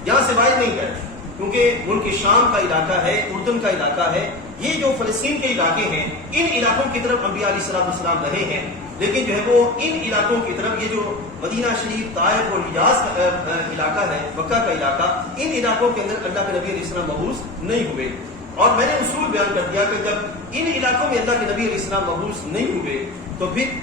یہاں سے باہر نہیں گئے، کیونکہ ملک شام کا علاقہ ہے، اردن کا علاقہ ہے. یہ جو فلسطین کے علاقے ہیں، ان علاقوں کی طرف انبیاء علیہ السلام رہے ہیں، لیکن جو ہے وہ ان علاقوں کی طرف، یہ جو مدینہ شریف، طائف اور حجاز کا علاقہ ہے، مکہ کا علاقہ، ان علاقوں کے اندر اللہ کے نبی علیہ السلام مبعوث نہیں ہوئے. اور میں نے اصول بیان کر دیا کہ جب ان علاقوں میں اللہ کے نبی علیہ السلام مبعوث نہیں ہوئے تو پھر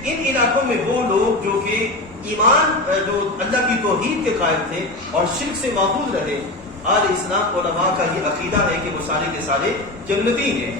ان علاقوں میں وہ لوگ جو کہ ایمان، جو اللہ کی توحید کے قائل تھے اور شرک سے محفوظ رہے، آل اسلام علماء کا یہ عقیدہ ہے کہ وہ سارے کے سارے جنتی ہیں.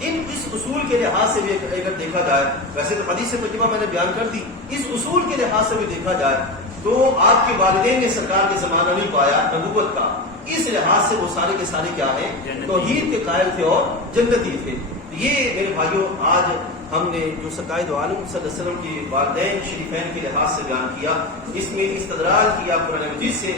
اس اصول کے لحاظ سے بھی اگر دیکھا جائے، ویسے تو حدیث طیبہ میں نے بیان کر دی، اس اصول کے لحاظ سے بھی دیکھا جائے تو آپ کے والدین نے سرکار کے زمانہ نہیں پایا نبوت کا. اس لحاظ سے وہ سارے کے سارے کیا ہیں؟ توحید کے قائل تھے اور جنتی تھے. یہ میرے بھائیوں آج ہم نے جو سرکار دو عالم صلی اللہ علیہ وسلم کے والدین شریفین کے لحاظ سے بیان کیا، اس میں استدلال کیا قرآن مجید سے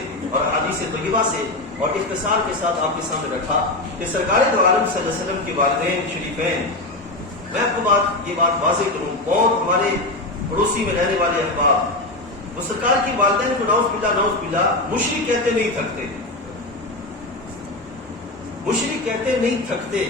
اور حدیث طیبہ سے، اور اختصار کے ساتھ آپ کے سامنے رکھا کہ سرکار دو عالم صلی اللہ علیہ وسلم کے والدین شریفین، میں آپ کو یہ بات واضح کروں، بہت ہمارے پڑوسی میں رہنے والے احباب، وہ سرکار کی والدین کو نعوذ باللہ مشرک کہتے نہیں تھکتے، مشرک کہتے نہیں تھکتے.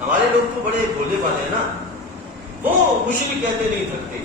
ہمارے لوگ تو بڑے بھولے والے ہیں نا، وہ مشرک کہتے نہیں تھکتے.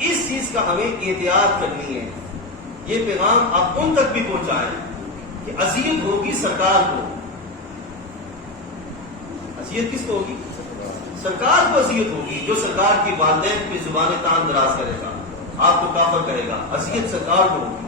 اس چیز کا ہمیں احتیاط کرنی ہے. یہ پیغام آپ ان تک بھی پہنچائیں کہ اذیت ہوگی سرکار کو. اذیت کس کو ہوگی؟ سرکار کو اذیت ہوگی. جو سرکار کی والدین پہ زبان تان دراز کرے گا، آپ کو کافر کہے گا، اذیت سرکار کو ہوگی.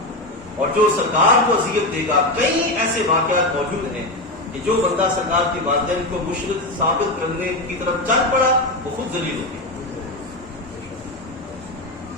اور جو سرکار کو اذیت دے گا، کئی ایسے واقعات موجود ہیں کہ جو بندہ سرکار کے والدین کو مشرک ثابت کرنے کی طرف چل پڑا، وہ خود ذلیل ہو گیا.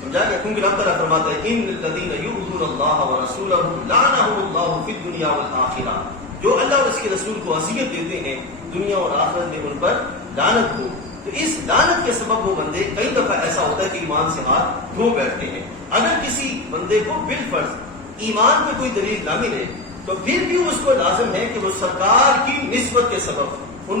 سمجھا گیا؟ کیونکہ رب تعالیٰ فرماتا ہے ان الذین یؤذون اللہ ورسولہ لعنہم اللہ فی الدنیا والآخرہ، جو اللہ اور اس کے رسول کو اذیت دیتے ہیں دنیا اور آخرت میں ان پر لعنت ہو. تو اس لعنت کے سبب وہ بندے، کئی دفعہ ایسا ہوتا ہے کہ ایمان سے ہاتھ دھو بیٹھتے ہیں. اگر کسی بندے کو بالفرض ایمان پہ کوئی دلیل نہ ملے تو پھر بھی اس کو لازم ہے کہ وہ سرکار کی نسبت کے سبب ان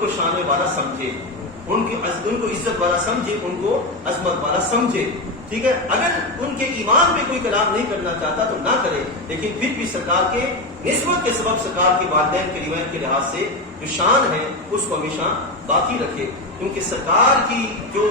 کو شان والا سمجھے، ان کو عزت والا سمجھے، ان کو عظمت والا سمجھے، ٹھیک ہے. اگر ان کے ایمان پہ کوئی کلام نہیں کرنا چاہتا تو نہ کرے، لیکن پھر بھی سرکار کے نسبت کے سبب سرکار کے والدین کریمین کے لحاظ سے جو شان ہے اس کو ہمیشہ باقی رکھے، کیونکہ سرکار کی جو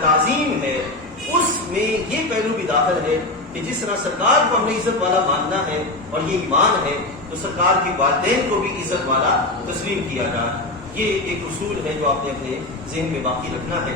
تعظیم ہے اس میں یہ پہلو بھی داخل ہے کہ جس طرح سرکار کو ہم نے عزت والا ماننا ہے اور یہ ایمان ہے، تو سرکار کے والدین کو بھی عزت والا تسلیم کیا جائے. یہ ایک اصول ہے جو آپ نے اپنے ذہن میں باقی رکھنا ہے.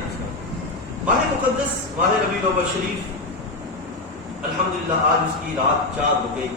ماہ مقدس ماہ ربیع الاول شریف الحمدللہ آج اس کی رات 4 ہو گئی.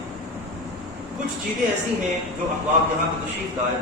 کچھ چیزیں ایسی ہیں جو احباب یہاں پہ تشریف لائے،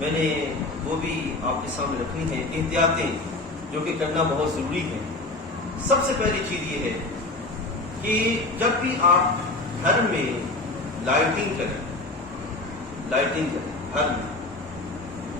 میں نے وہ بھی آپ کے سامنے رکھنی ہیں. احتیاطیں جو کہ کرنا بہت ضروری ہے. سب سے پہلی چیز یہ ہے کہ جب بھی آپ گھر میں لائٹنگ کریں گھر میں،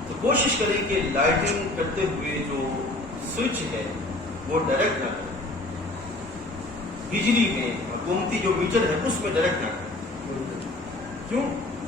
تو کوشش کریں کہ لائٹنگ کرتے ہوئے جو سوئچ ہے وہ ڈائریکٹ نہ کریں. بجلی میں حکومتی جو میٹر ہے اس میں ڈائریکٹ نہ کریں. کیوں؟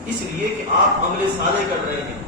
اس لیے کہ آپ عمل صالح کر رہے ہیں،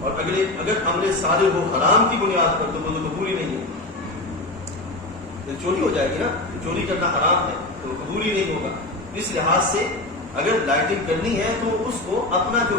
اور اگر عمل صالح ہو حرام کی بنیاد پر تو وہ تو قبول ہی نہیں ہے. چوری ہو جائے گی نا، چوری کرنا حرام ہے تو قبول ہی نہیں ہوگا. اس لحاظ سے اگر لائٹنگ کرنی ہے تو اس کو اپنا جو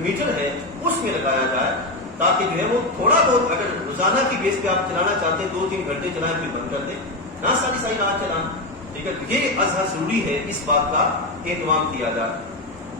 میٹر ہے اس میں لگایا جائے، تاکہ جو ہے وہ تھوڑا بہت اگر روزانہ کی بیس پہ آپ چلانا چاہتے ہیں 2-3 گھنٹے چلائیں پھر بند کر دیں، نہ ساری رات چلانا. ٹھیک ہے، یہ ازحد ضروری ہے، اس بات کا اہتمام کیا جائے.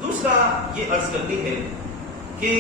دوسرا یہ عرض کرنی ہے کہ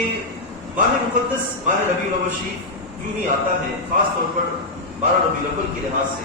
ماہ مقدس ماہ ربیع الاول شریف یوں ہی آتا ہے، خاص طور پر 12 ربیع الاول کے لحاظ سے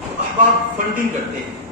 جو احباب فنڈنگ کرتے ہیں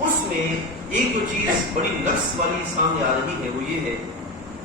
اس میں ایک جو چیز بڑی نقص والی سامنے آ رہی ہے وہ یہ ہے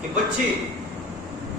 کہ بچے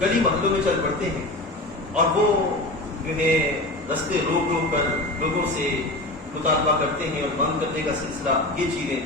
گلی محلوں میں چل پڑتے ہیں اور وہ جو ہے رستے روک کر لوگوں سے مطالبہ کرتے ہیں اور بند کرنے کا سلسلہ، یہ چیزیں،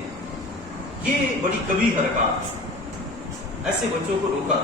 یہ بڑی کبھی حرکات. ایسے بچوں کو روکا،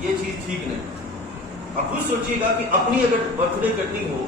یہ چیز ٹھیک نہیں. اب خود سوچیے گا کہ اپنی اگر برتھ ڈے کرنی ہو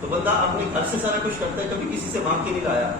تو بندہ اپنے گھر سے سارا کچھ کرتا ہے، کبھی کسی سے مانگ کے نہیں لایا.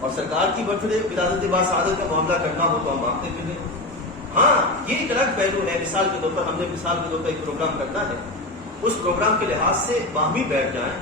اور سرکار کی برتھ ڈے ولادت باسعادت کا معاملہ کرنا ہو تو ہم مانگتے پھر لیں. ہاں یہ ایک الگ پہلو ہے. مثال کے طور پر ہم نے ایک پروگرام کرنا ہے، اس پروگرام کے لحاظ سے باہمی بیٹھ جائیں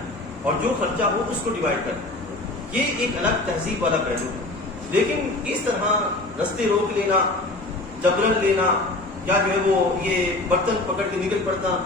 اور جو خرچہ ہو اس کو ڈیوائڈ کریں. یہ ایک الگ تہذیب والا پہلو ہے. لیکن اس طرح رستے روک لینا، جبرن لینا، یا جو ہے وہ یہ برتن پکڑ کے نکل پڑتا،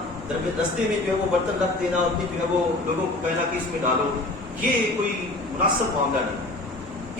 رستے میں جو ہے وہ برتن رکھ دینا اور جو ہے وہ لوگوں کو کہنا کہ اس میں ڈالو، یہ کوئی مناسب معاملہ نہیں.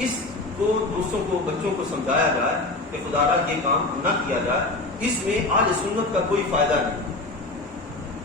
اس کو دوستوں کو، بچوں کو سمجھایا جائے کہ خدا را یہ کام نہ کیا جائے. اس میں اہل سنت کا کوئی فائدہ نہیں،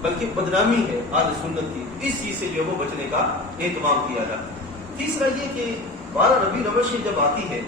بلکہ بدنامی ہے اہل سنت کی. اس چیز سے جو ہے وہ بچنے کا اہتمام کیا جائے. تیسرا یہ کہ 12 ربیع الاول شریف جب آتی ہے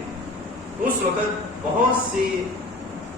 اس وقت بہت سے،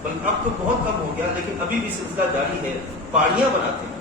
بلکہ اب تو بہت کم ہو گیا لیکن ابھی بھی سلسلہ جاری ہے، پہاڑیاں بناتے ہیں.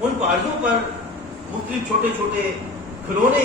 ان پہاڑیوں پر مختلف چھوٹے چھوٹے کھلونے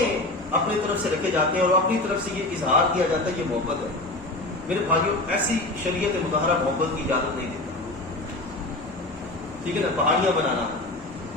اپنی طرف سے رکھے جاتے ہیں اور اپنی طرف سے یہ اظہار کیا جاتا ہے یہ محبت ہے. میرے بھائیوں، ایسی شریعت مطہرہ محبت کی اجازت نہیں دیتا. ٹھیک ہے نا، پہاڑیاں بنانا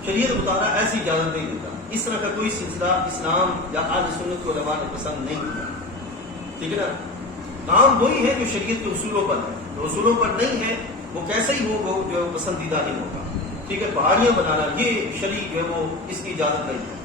شریعت مطالعہ ایسی اجازت نہیں دیتا. اس طرح کا کوئی سلسلہ اسلام یا اہل سنت کو علماء نے پسند نہیں کیا. ٹھیک ہے نا، کام وہی ہے جو شریعت کے اصولوں پر ہے. جو اصولوں پر نہیں ہے وہ کیسے ہی ہو، وہ جو ہے پسندیدہ نہیں ہوتا. ٹھیک ہے، پہاڑیاں بنانا یہ شرع جو ہے وہ اس کی اجازت نہیں ہے.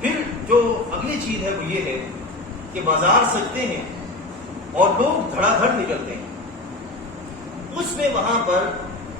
پھر جو اگلی چیز ہے وہ یہ ہے کہ بازار سجتے ہیں اور لوگ دھڑا دھڑ نکلتے ہیں. اس میں وہاں پر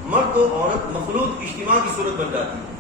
مرد و عورت مخلوط اجتماع کی صورت بن جاتی ہے.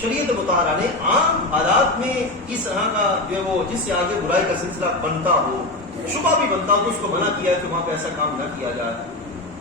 شریعت مطالعہ نے عام حالات میں اس طرح کا جو ہے وہ جس سے آگے برائی کا سلسلہ بنتا ہو، شبہ بھی بنتا ہو، تو اس کو منع کیا ہے کہ وہاں پہ ایسا کام نہ کیا جائے.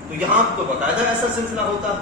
تو یہاں تو باقاعدہ ایسا سلسلہ ہوتا.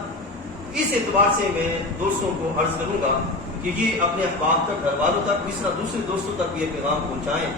اس اعتبار سے میں دوستوں کو عرض کروں گا کہ یہ اپنے احباب تک، گھر والوں تک، اس طرح دوسرے دوستوں تک یہ پیغام پہنچائیں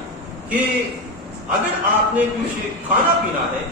کہ اگر آپ نے کچھ کھانا پینا ہے،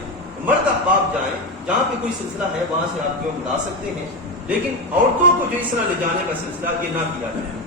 مرد احباب جائیں، جہاں پہ کوئی سلسلہ ہے وہاں سے آپ کیوں بلا سکتے ہیں، لیکن عورتوں کو جو اس طرح لے جانے کا سلسلہ یہ نہ کیا جائے.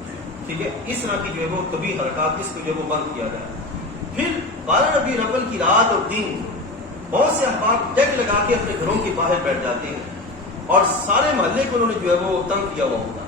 ٹھیک ہے، اس طرح کی جو ہے وہ کبھی حرکات اس کو جو ہے وہ بند کیا جائے. پھر 12 ربیع الاول کی رات اور دن بہت سے احباب ڈیک لگا کے اپنے گھروں کے باہر بیٹھ جاتے ہیں اور سارے محلے کو انہوں نے جو ہے وہ تنگ کیا ہوا ہوتا.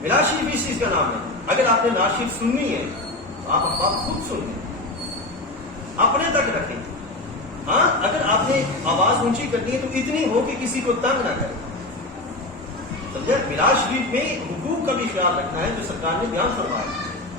میلاد شریف اس چیز کا نام ہے. اگر آپ نے نعت شریف سننی ہے تو آپ احباب خود سن لیں، اپنے تک رکھیں. ہاں اگر آپ نے آواز اونچی کرنی ہے تو اتنی ہو کہ کسی کو تنگ نہ کرے. میراج شریف میں حقوق کا بھی خیال رکھنا ہے جو سرکار نے بیان فرمایا،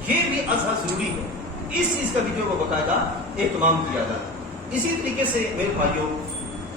یہ بھی ازحد ضروری ہے، اس چیز کا بھی جو باقاعدہ اہتمام کیا جائے۔ اسی طریقے سے میرے بھائیوں،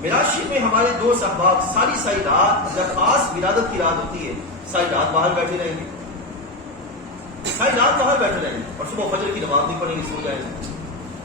میراج شریف میں ہمارے دو صحابہ ساری رات، جب خاص ولادت کی رات ہوتی ہے، ساری رات باہر بیٹھے رہیں گے، ساری رات باہر بیٹھے رہیں گے اور صبح فجر کی نماز نہیں پڑھیں گے، سو جائیں گے،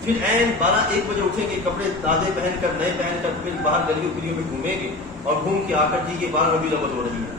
پھر عین 12-1 بجے اٹھیں گے، کپڑے تازے پہن کر، نئے پہن کر، پھر باہر گلیوں گلیوں میں گھومیں گے اور گھوم کے آ کر جی یہ 12 ربیع الاول ہو رہی ہے۔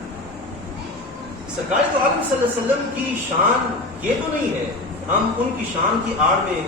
سرکار تو عالم صلی اللہ علیہ وسلم کی شان یہ تو نہیں ہے ہم ان کی شان کی آڑ میں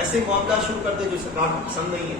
ایسے معاملات شروع کر دیں جو سرکار کو پسند نہیں ہے۔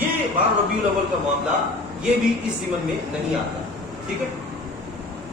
یہ 12 ربیع الاول کا معاملہ یہ بھی اس ضمن میں نہیں آتا، ٹھیک ہے۔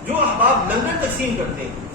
جو احباب لنگر تقسیم کرتے ہیں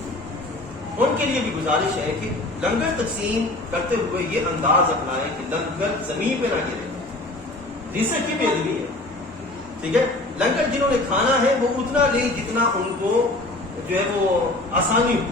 ان کے لیے بھی گزارش ہے کہ لنگر تقسیم کرتے ہوئے یہ انداز اپنائیں کہ لنگر زمین پہ نہ گرے، رزق کی بے ادبی ہے، ٹھیک ہے۔ لنگر جنہوں نے کھانا ہے وہ اتنا لیں جتنا ان کو جو ہے وہ آسانی ہو،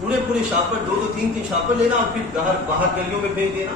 پورے شاپر 2-3 شاپر لینا اور پھر باہر گلیوں میں پھینک دینا،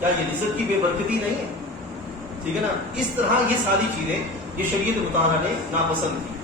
کیا یہ رزق کی بے برکتی نہیں ہے؟ ٹھیک ہے نا۔ اس طرح یہ ساری چیزیں یہ شریعت مطالعہ نے ناپسند کی،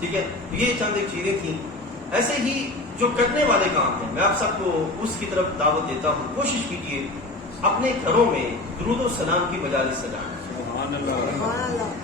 ٹھیک ہے۔ یہ چند ایک چیزیں تھیں۔ ایسے ہی جو کرنے والے کام ہیں میں آپ سب کو اس کی طرف دعوت دیتا ہوں، کوشش کیجیے اپنے گھروں میں درود و سلام کی مجالس سجائیں۔ سبحان اللہ۔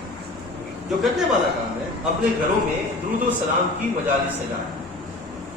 جو کرنے والا کام ہے اپنے گھروں میں درود و سلام کی مجالس سجائیں،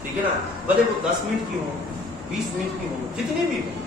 ٹھیک ہے نا۔ بھلے وہ 10 منٹ کی ہوں، 20 منٹ کی ہوں، جتنی بھی ہوں،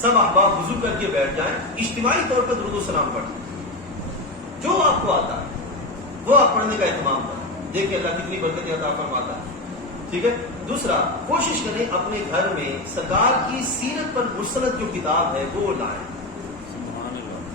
سب احباب وضو کر کے بیٹھ جائیں، اجتماعی طور پر درود و سلام پڑھیں، جو آپ کو آتا ہے وہ آپ پڑھنے کا اہتمام کریں، دیکھیں اللہ کتنی برکت عطا فرماتا ہے، ٹھیک ہے۔ دوسرا، کوشش کریں اپنے گھر میں سرکار کی سیرت پر مستند جو کتاب ہے وہ لائیں،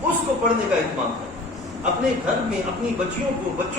اس کو پڑھنے کا اہتمام کریں، اپنے گھر میں اپنی بچوں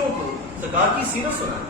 کو سرکار کی سیرت سنائیں۔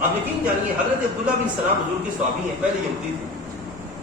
آپ یقین جانیے حضرت عبداللہ بن سلام حضور کے صحابی ہیں، پہلے یہودی تھے،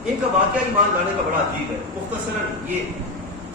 ان کا واقعہ ایمان لانے کا بڑا عجیب ہے۔ مختصراً یہ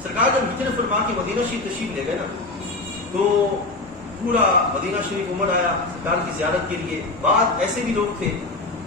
سرکار جب ہجرت فرما کے مدینہ شریف تشریف لے گئے نا تو پورا مدینہ شریف عمر آیا سرکار کی زیارت کے لیے۔ بعد ایسے بھی لوگ تھے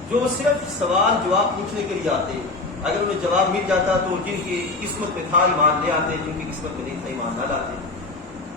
جو صرف سوال جواب پوچھنے کے لیے آتے، اگر انہیں جواب مل جاتا تو جن کی قسمت میں تھا ایمان لے آتے، جن کی قسمت میں نہیں تھا ایمان نہ لاتے۔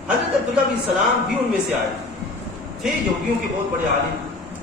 حضرت عبداللہ بن سلام بھی ان میں سے آئے تھے یہودیوں کے بہت بڑے عالم،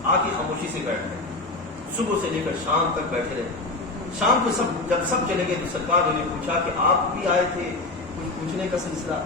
آ کے خاموشی سے بیٹھ گئے، صبح سے لے کر شام تک بیٹھے رہے۔ شام کو جب سب چلے گئے تو سرکار نے پوچھا کہ آپ بھی آئے تھے، کچھ پوچھنے کا سلسلہ؟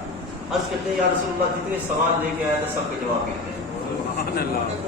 عرض کرتے ہیں یا رسول اللہ جتنے سوال لے کے آیا تھا سب کے جواب مل گئے،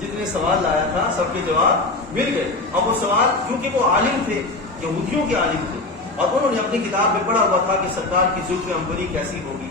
جتنے سوال لایا تھا سب کے جواب مل گئے۔ اور وہ سوال کیونکہ وہ عالم تھے، یہودیوں کے عالم تھے، اور انہوں نے اپنی کتاب میں پڑھا ہوا تھا کہ سرکار کی زلف عنبری کیسی ہوگی،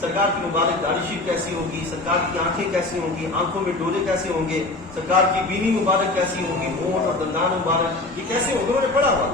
سرکار کی مبارک داڑھی شریف کیسی ہوگی، سرکار کی آنکھیں کیسی ہوں گی، آنکھوں میں ڈولے کیسے ہوں گے، سرکار کی بینی مبارک کیسی ہوگی، ہونٹ اور دندان مبارک یہ کیسے ہوں گے، انہوں نے پڑھا ہوا،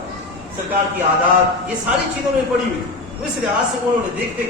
سرکار کی عادات، یہ ساری چیزیں انہوں نے پڑھی ہوئی تھی۔ اس لحاظ سے انہوں نے دیکھتے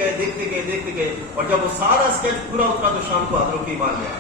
گئے اور جب وہ سارا اسکیچ پورا اترا تو شام کو حضرت کے ایمان لیا،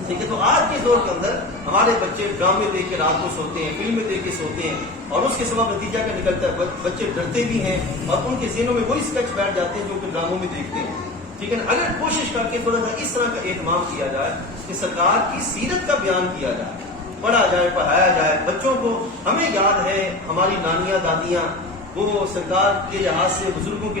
ٹھیک ہے۔ تو آج کے دور کے اندر ہمارے بچے ڈرامے دیکھ کے رات کو سوتے ہیں، فلمیں دیکھ کے سوتے ہیں، اور اس کے سبب نتیجہ کیا نکلتا ہے، بچے ڈرتے بھی ہیں اور ان کے ذہنوں میں وہی اسکیچ بیٹھ جاتے ہیں جو کہ ڈراموں میں دیکھتے ہیں، ٹھیک ہے نا۔ اگر کوشش کر کے تھوڑا سا اس طرح کا اہتمام کیا جائے کہ سرکار کی سیرت کا بیان کیا جائے، پڑھا جائے، پڑھایا جائے بچوں کو۔ ہمیں یاد ہے ہماری نانیاں دادیاں وہ سرکار کے لحاظ سے، بزرگوں کے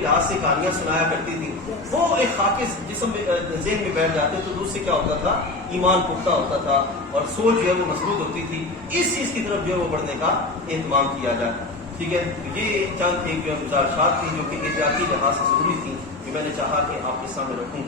لحاظ سے کہانیاں سنایا کرتی تھی، وہ ایک خاکے جسم میں ذہن میں بیٹھ جاتے تو اس سے کیا ہوتا تھا، ایمان پختہ ہوتا تھا اور سوچ جو ہے وہ مضبوط ہوتی تھی۔ اس چیز کی طرف جو ہے وہ بڑھنے کا اہتمام کیا جائے، ٹھیک ہے۔ یہ چند ایک جو گزارشات تھی جو کہ احتیاطی لحاظ سے ضروری تھی، کہ میں نے چاہا کہ آپ کے سامنے رکھوں۔